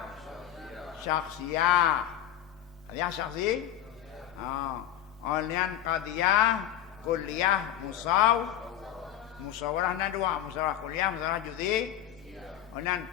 syakhsiyah. Qadiyah syakhsi. Olian qadiyah kuliah musawarah dua, musawarah kuliah, musawarah juzi. Olian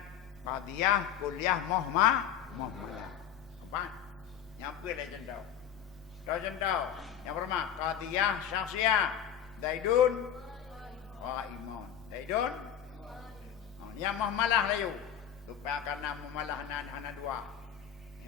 qadiyah kuliah muhmalah. Apa? Nyampe dah contoh. Contoh. Yang pertama qadiyah syakhsiyah. Zaidun wa iman. Zaidun yang muhmalah layu. Supaya karena muhmalah anak dua.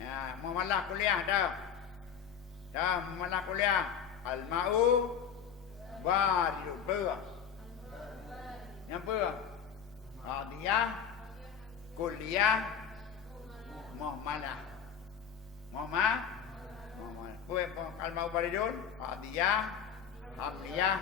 Ya, muhmalah kuliah dah. Dah muhmalah kuliah. Al-ma'u baridun ber. Yang ber. Qadiyah kuliah muhmalah. Muhmalah. Al-ma'u baridun, qadiyah, hamliyah,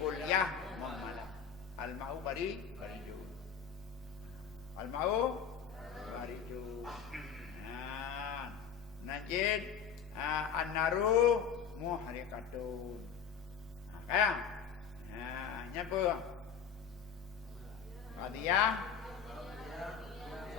kuliah muhmalah. Al-ma'u baridun. Al-ma'u baridun. Najid an-naru muhriqatun. Kan? Nyapa? Qadiyah,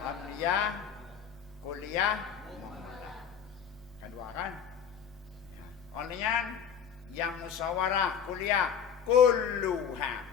hamliyah, kuliah, muhmalah. Kedua kan? Olehnya yang musawarah kuliah kulluha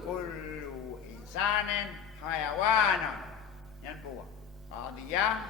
kullu insanin hayawana. Yang kedua qadiyah,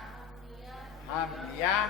hamliyah,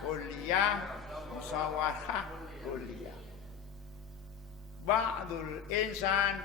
kuliah, musawarah kuliah. Ba'dul insan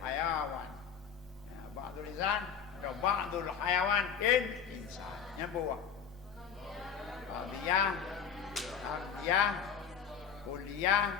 hayawan. Ba'dul insan atau ba'dul hayawan insan. Yang kedua qadiyah, hamliyah, kuliah,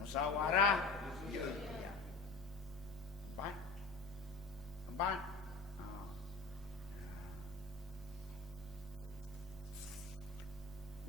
musawarah juziyah. Empat.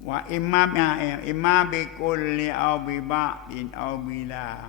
Wa imam bi kulli aw bi ba'din aw bila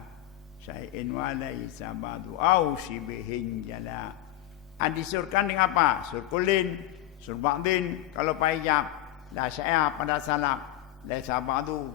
syai'in wa laisa ba'du aw sibihin jala. Disurkan dengan apa? Sur kullin, sur ba'din kalau paijab, la syai'a pada salam, laisa ba'du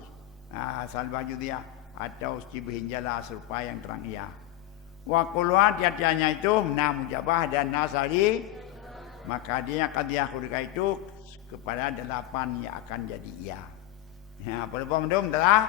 salba judiyah atau istibihin jala serupa yang terang ia. Wa kulluha tiap-tiapnya itu na mujabah dan nasali, maka dia qadiyah khurika itu kepada 8 yang akan jadi ia. Ya, apa mendum telah?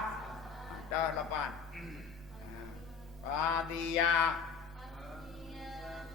Ada 8. Qadiyah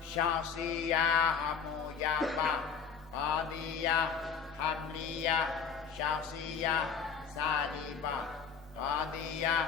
syakhsiyah mujabah, qadiyah hamliyah syakhsiyah salibah, qadiyah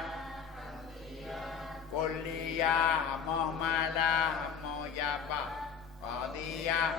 kulliyah muhmalah mujabah, qadiyah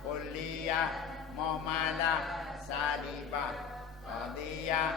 kulliyah muhmalah salibah, qadiyah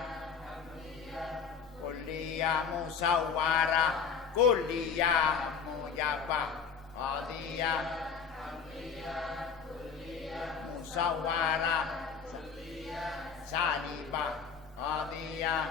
kulliyah musawwarah kulliyah mujabah, qadiyah musawwarah salibah, qadiyah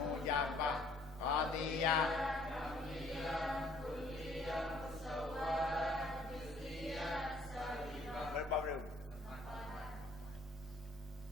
mujabah, qadiyah berapa belum?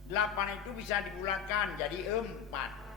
8 itu bisa dibulatkan jadi 4.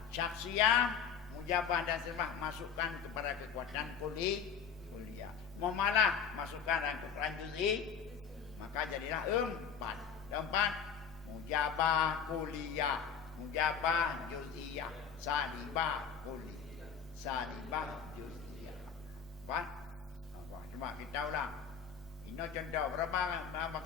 Syakhsiyah, mujabah dan sermah masukkan kepada kekuatan kulliyah. Muhmalah masukkan dalam kekuatan juz'i, maka jadilah 4. 4 mujabah kulliyah, mujabah juz'iyah, salibah kulliyah, salibah juz'iyah. Apa? Coba kita ulang. Ini contoh berapa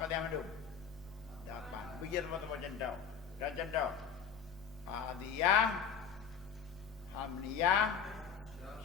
kalian mendung? 8. Begini teman-teman contoh. Dan contoh. Qadiyah, hamliyah,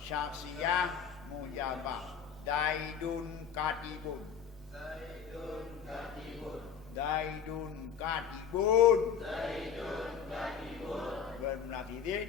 syakhsiyah, mujabah. Daidun katibun. Daidun katibun. Daidun katibun. Daidun katibun. Bermunafidin.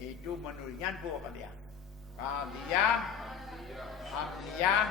Itu menulisnya bu qadiyah. Qadiyah, hamliyah,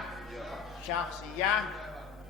syakhsiyah,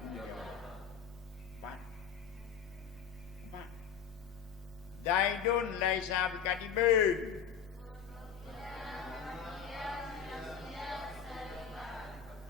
mujabah. Daidun laisa bikadibin.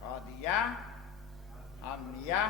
Qadiyah, hamliyah,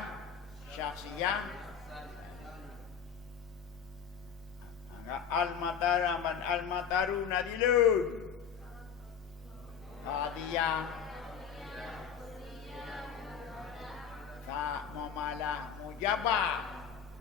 syakhsiyah. Al-mataru nadilun. Qadiyah, tak mumalah mujabah.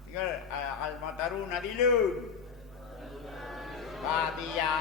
Tinggal al-mataru nadilun. Qadiyah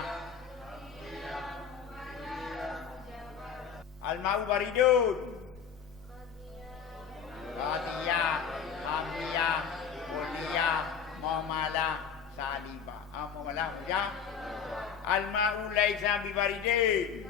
al-ma'u baridun. Qadiyah hamliyah kulliyah muhmalah salibah. Muhmalah mujabah. Al-ma'u laisa bibaridin.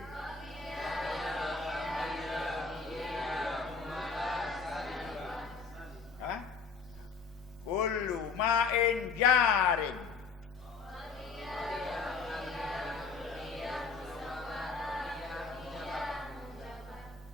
Kullu ma'in jarin.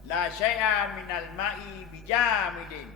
La syai'a minal ma'i bijamidin.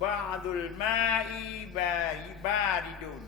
Ba'dul ma'i baridun.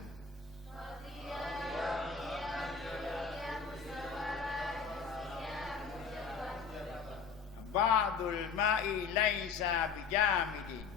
Ba'dul ma'i laisa bijamidin.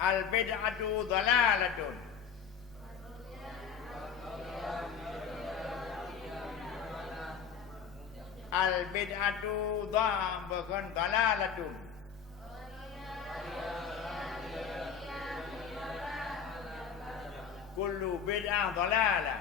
Al-bid'atu dhalalatun. Al-bid'atu dhalalatun. Kullu bid'ah dhalalah.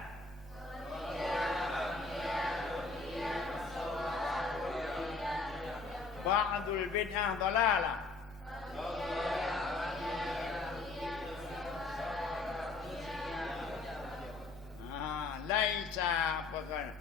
Ba'dul bid'ah dhalalah. Laisa bukan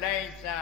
laisa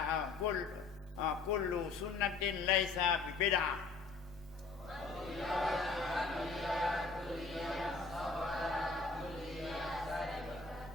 kullu sunnatin laisa bid'ah.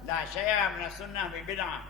La syai'a min as-sunnah bid'ah.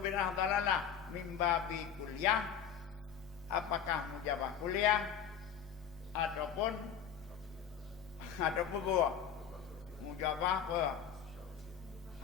kullu bid'ah dalalah mimba bi kuliah, apakah mujabah kuliah ataupun apa mujabah apa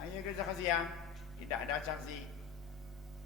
hanya kesaksian yang tidak ada saksi.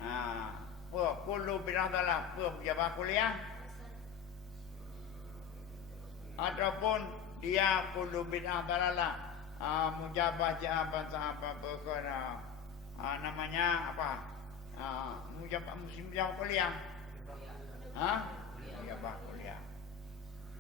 Apa kullu bid'ah dalalah apa mujabah kuliah ataupun dia kullu bid'ah dalalah mujabah jawaban apa perkara namanya apa mujabah mujabah kuliah mujabah kuliah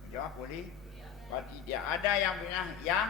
mujabah kuliah berarti dia ada yang bid'ah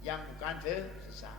yang bukan sesat.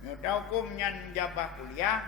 Ngerti hukumnya mujabah kuliah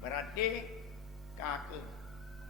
berarti kakek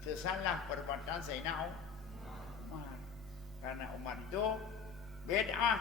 sesalah perbuatan Sayyidina Umar. Karena Umar itu bid'ah,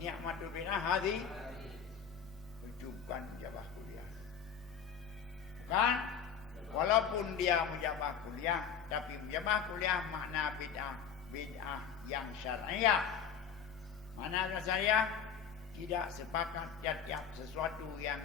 nikmatul bid'ah hadhi ujubkan mujabah kuliah. Kan? Walaupun dia mujabah kuliah, tapi mujabah kuliah makna bid'ah yang syariah. Mana syariah? Tidak sepakat tiap sesuatu yang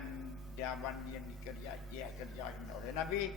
dikerjakan oleh Nabi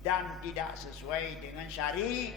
dan tidak sesuai dengan syariat.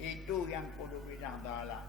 Itu yang kudu bid'ah dalalah.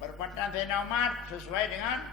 Perbuatan Sayyidina Umar sesuai dengan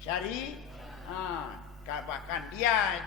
syariat. Bahkan dia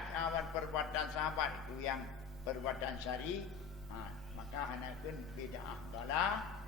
perbuatan sahabat itu yang perbuatan syariat. Maka anakeun bid'ah dalalah.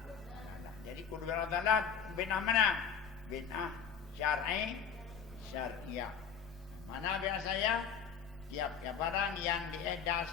Jadi kudu bid'ah dalalah bid'ah mana? Bid'ah syariah. Mana biasanya tiap-tiap barang yang diedas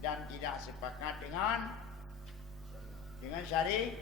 dan tidak sepakat dengan syariat.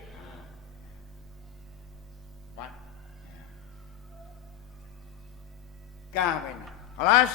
Kawin. Kelas?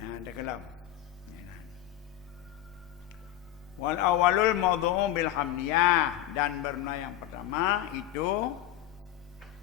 Ada kelam. Wal awalul maudhu'u bil hamdiyah, dan berna yang pertama itu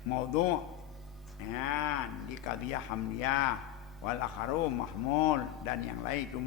maudhu' di qadhiyah hamdiyah, wal akharu mahmul, dan yang lain itu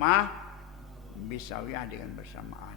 bisawiyah dengan bersamaan.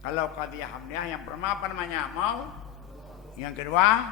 Kalau qadhiyah hamdiyah yang pertama apa namanya? Mau. Yang kedua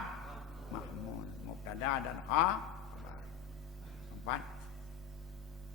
mahmul, mubtada dan khabar.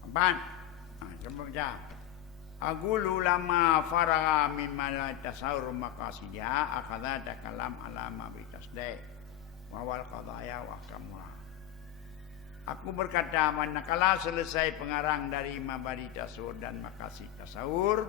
Empat. Coba baca. Aqulu lama faragha mimma tasawur maqasidiha akhadha takalam alama bitasdai wa wal qadaya wa ahkamuha. Aku berkata, manakala selesai pengarang dari mabadi tasawur dan maqasid tasawur,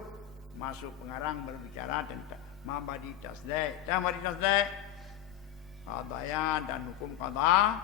masuk pengarang berbicara tentang mabadi tasdai. Mabadi tasdai qadaya dan hukum qada,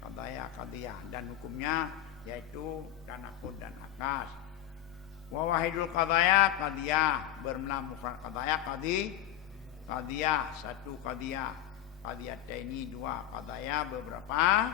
qadaya qadiyah, dan hukumnya yaitu tanaqud dan akas. Wa wahidul qadaya qadiyah, bermula mufrad qadaya qadiyah, satu qadiyah, qadiyataini dua qadaya, beberapa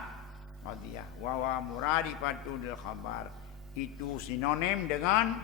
qadiyah. Wa wa muradifatul khabar, itu sinonim dengan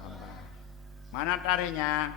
khabar. Mana tarinya?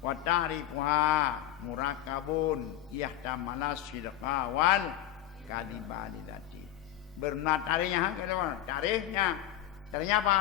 Wa ta'rifuha murakabun yahtamalas sidqa wal kadhiba lidati. Bermula tarinya tarinya apa?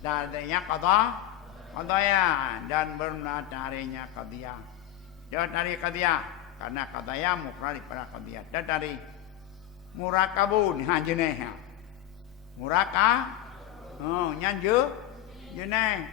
Tarinya qadaya, dan bermula tarinya qadiyah. Dia tari qadiyah karena qadaya mufrad pada qadiyah. Dan tari murakabun jenih. Nyanju jenih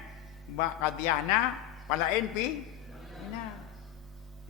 ba qadiyahna palain pi.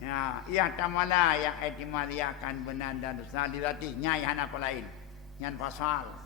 Ya tamala yang ihtimaliakan benar dan dosa lidati nyai hana palain. Nyan pasal.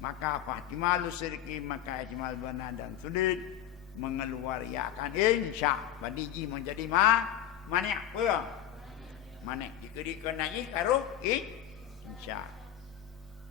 Maka ihtimalu syirki, maka ihtimal benar dan sulit mengeluarkan insya badiji menjadi manik apa? Manik dikenaji karo insya.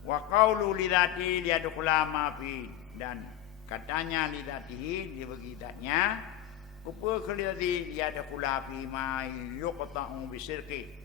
Wa qaulu lidati liyadkhula ma fi, dan katanya lidatihi dibegitannya upa kelidati liyadkhula fi ma yuqta'u bisyirki.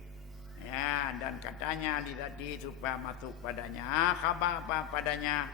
Ya, dan katanya lidati supaya masuk padanya khabar padanya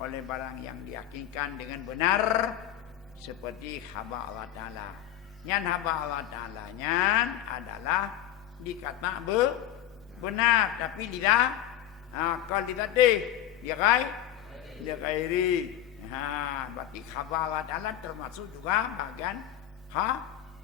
oleh barang yang diyakinkan dengan benar seperti khabar Allah Ta'ala. Nyan khabar Allah Ta'ala nyan adalah dikata benar, tapi lidah kalau lidati dia kairi. Berarti khabar Allah Ta'ala termasuk juga bagian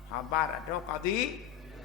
khabar atau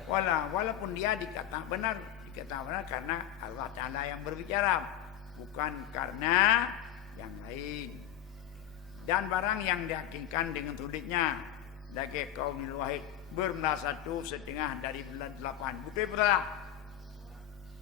walaupun dia dikata benar karena Allah Ta'ala yang berbicara, bukan karena yang lain. Dan barang yang diyakinkan dengan tulitnya dari qaulul wahid bermula 1/2 dari bulan 8. Betul betul?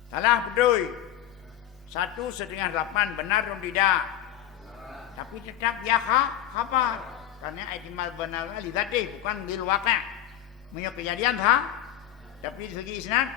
Salah betul. 1/2 8 benar atau tidak? Tapi tetap dia khabar. Karena ihtimal benar li dzati bukan lil waqi'. Punya kejadian tapi dari segi isnad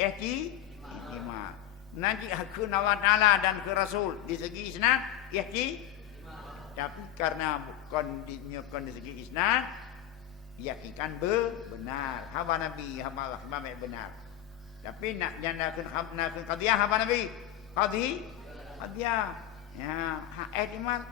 ihtimal. Nanti ke Allah Ta'ala dan ke Rasul di segi isnad tapi karena bukan di segi isnad yakinkan benar. Haba Nabi haba benar. Tapi nak jangan qadiyah haba Nabi. Qadiyah. Ya, ihtimal.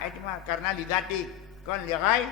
Ihtimal karena lidati kon ligai.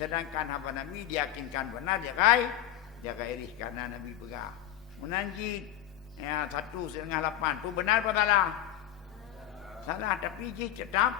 Sedangkan haba Nabi diyakinkan benar ligai. Dia gairih karena Nabi pegang. Menanjid 1/8 itu benar atau salah? Salah, tapi dia tetap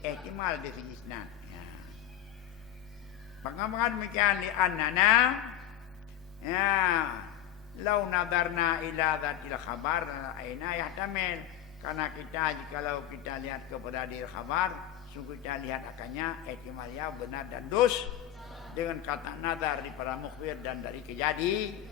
ihtimal di segi isnad. Ya. Pengembangan demikian li annana lau nadarna ila dzatil khabar aina yahtamil, karena jikalau kita lihat kepada diri khabar, sungguh kita lihat akannya ihtimal ya benar dan dus dengan kata nazar di para mukhbir dan dari kejadi,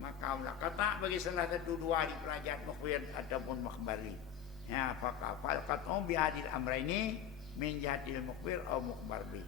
maka ulah kata bagi salah satu dua di kerajaan mukhbir ataupun mukhbari. Ya, fakafal qat'u bi hadil amraini min jihadil mukhbir atau mukhbar bi.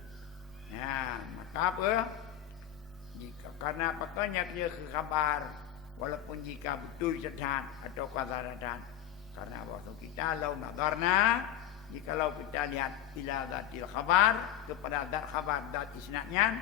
Ya, maka apa? Jika karena pakainya dia ke khabar, walaupun jika betul sedan atau kazaratan, karena waktu kita lau nadarna, jikalau kita lihat ila dzatil khabar kepada zat khabar zat isnadnya,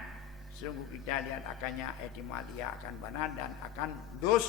sungguh kita lihat akannya ihtimal dia akan benar dan akan dus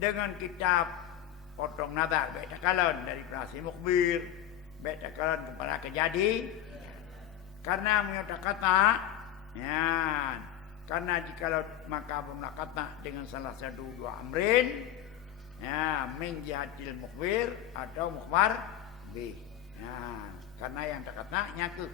dengan kita potong nazar baik takalan dari prasi mukhbir, baik takalan kepada kejadi, karena menyata kata, ya, karena jikalau maka bermula kata dengan salah satu dua amrin, ya, min jihadil mukhbir atau mukhbar bi, ya, karena yang tak kata nyaku,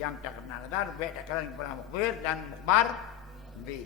yang tak kena nazar baik takalan kepada mukhbir dan mukhbar bi,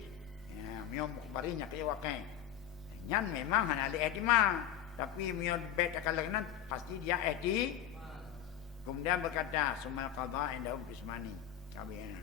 ya, miom mukhbarinya kaya wakai, nyan memang hanya ada ihtimal. Tapi mion bet akalan pasti dia kemudian berkata sumal qadha indahum qismani kabiana.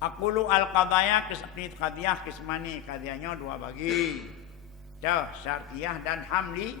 Aqulu al qadaya qadiyah qismani, qadiyahnya dua bagi. Syartiyah dan hamli.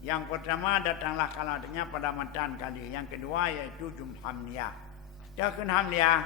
Yang pertama datanglah kaladanya pada matan kali. Yang kedua yaitu hamliyah. Dakun hamliyah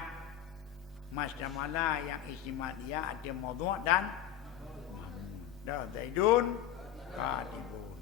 masdamala yang istimadiyah ada mawdu' dan Zaidun katibun.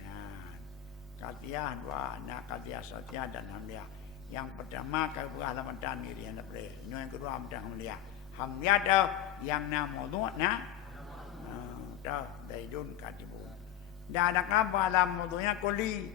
Ya. Qadiyah dua, qadiyah satiyah dan hamliyah. Yang pertama kalau halaman dan diri anda boleh. Yang kedua hamliyah. Hamliyah dah yang nama mawdu'na Zaidun katibun. Dan ada apa dalam mawdu'nya kulli.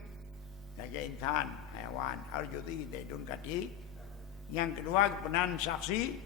Lagi insan, haiwan, arjudi Zaidun katib. Yang kedua kebenaran saksi.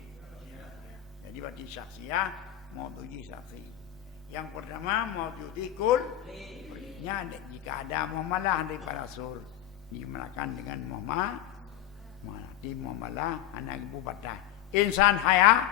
Jadi berarti saksiyah mawdu'i saksi. Yang pertama mawjudi kullinya, jika ada muamalah daripada Rasul dimulakan dengan muamalah anak ibu batah insan haya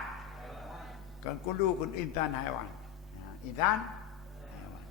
kan kullu kun insan haiwan, insan haiwan.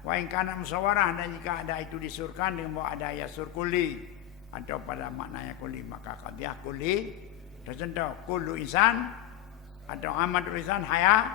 Wa in kana musyawarah, dan jika ada itu disurkan dengan bahwa ada yasur kulli atau pada maknanya kulli, maka qadiyah kulli tersentuh kullu insan atau amat insan haya,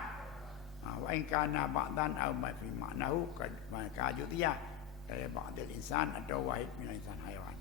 wa in kana ba'dan aw ma fi ma'nahu maka judiyah dari ba'dil insan atau wahid min insan hayawan.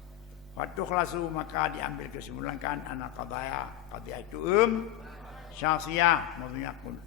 Wa tukhlasu, maka diambil kesimpulankan anak qadaya itu syakhsiyah mawdu'nya kul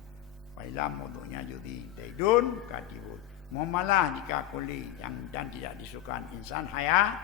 wa ila mawdu'nya judi Zaidun katibun. Muamalah jika kulli yang dan tidak disukan insan haya,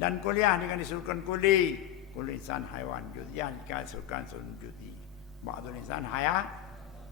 dan kuliah dengan disukan kulli insan haiwan, judiyah jika disukan sun judi ba'dul insan haya.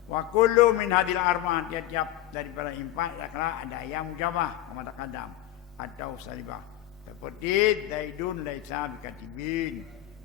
Wa kullu min hadil arba'ah, tiap-tiap daripada empat ada yang mujabah kama taqaddam atau salibah, seperti Zaidun laisa bikatibin,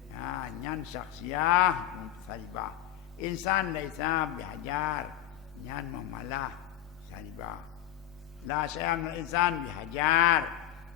ya, nyan saksiyah salibah. Insan laisa bihajar, nyan mamalah salibah. La sayang insan bihajar,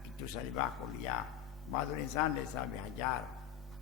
itu salibah kuliah. ba'dul insan laysa bihajar.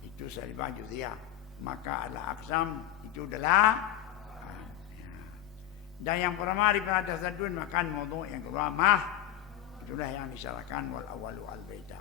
Itu salibah juz'iyah. Maka al-aqsam itu adalah dan yang pertama daripada tasaddud makan maudhu', yang kedua mah, itulah yang disyaratkan wal awalu al baita.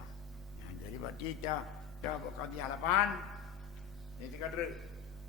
Jadi berarti kita berqadiyah 8 ini kadar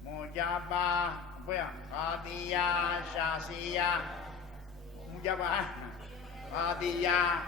mujabah apa ya, qadiyah syasiyah mujabah qadiyah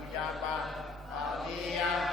mujabah qadiyah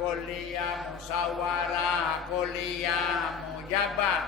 kuliah musyawarah, kuliah mujabah,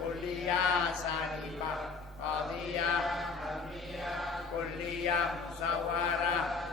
kuliah salibah, kuliah musyawarah,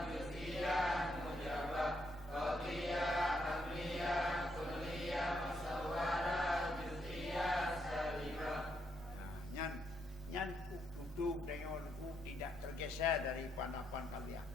nyan duduk dengan tidak tergeser dari pandapan kalian.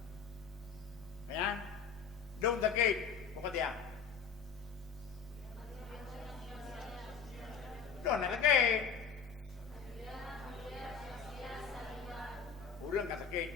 Ya? Dong terkait pokok dia. Dong terkait. Urang kata terkait.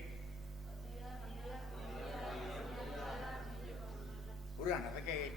Urang kata terkait.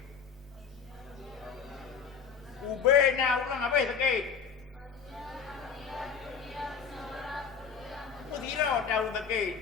Ubena urang apa terkait? Tidak tahu terkait.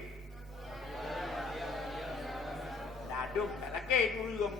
Daduk tak terkait urang.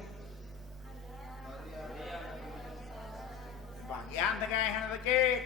Bagian terkait hanya terkait.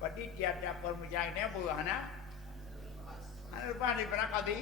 Berarti tiada permujaannya buahana. Anu lupa di berapa di?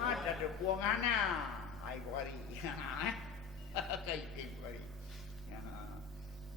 Ada de buangannya. Ai buari. Kai buari.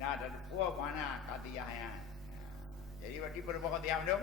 Nah, ada buah mana qadiyahnya. Jadi berarti berapa qadiyah dong?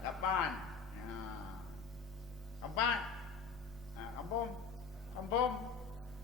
8. Keempat. Kampung.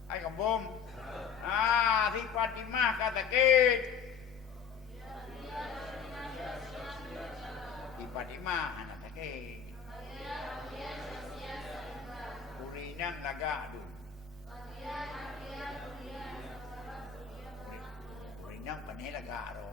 Ai kampung. Si Fatimah kata kit. Si Fatimah anak kit. Kurinang laga aduh. Kurinang panay laga aro.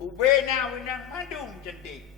Ubena winang madung cantik.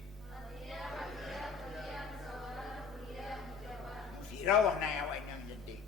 Musiraw na yawa inang cantik.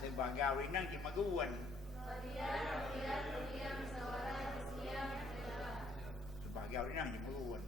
Sebagai winang kimaguan. Sebagai winang kimaguan.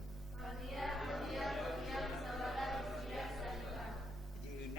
Jadi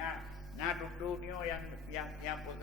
na duduk ni yang pun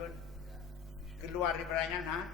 keluar di perayaan anak.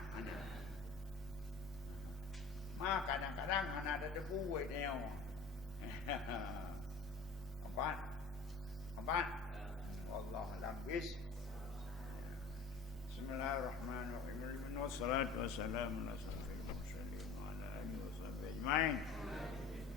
Maka kadang-kadang anak ada debu dia. Empat. Allah alam bis. Bismillahirrahmanirrahim. Wassalatu wassalamu ala asyrafil mursalin wa ala alihi washabbihi ajmain.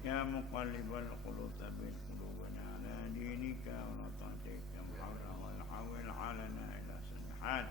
Ya muqallibal qulub tsabbit qulubana ala dinika wa la ta'tika wal hawla alana ila salihat.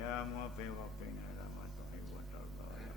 Ya muwaffiqina ila ma tuhibbu wa tarda wa la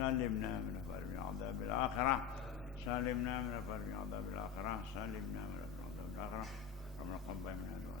سلمنا من فرج عذاب الآخرة سلمنا من فرج عذاب الآخرة سلمنا من فرج عذاب الآخرة ربنا قبل من هذا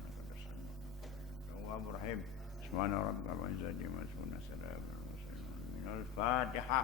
تواب رحيم سبحان ربك رب العزة عما يصفون سلام من الفاتحة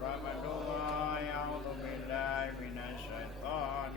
رحمة الله أعوذ بالله من الشيطان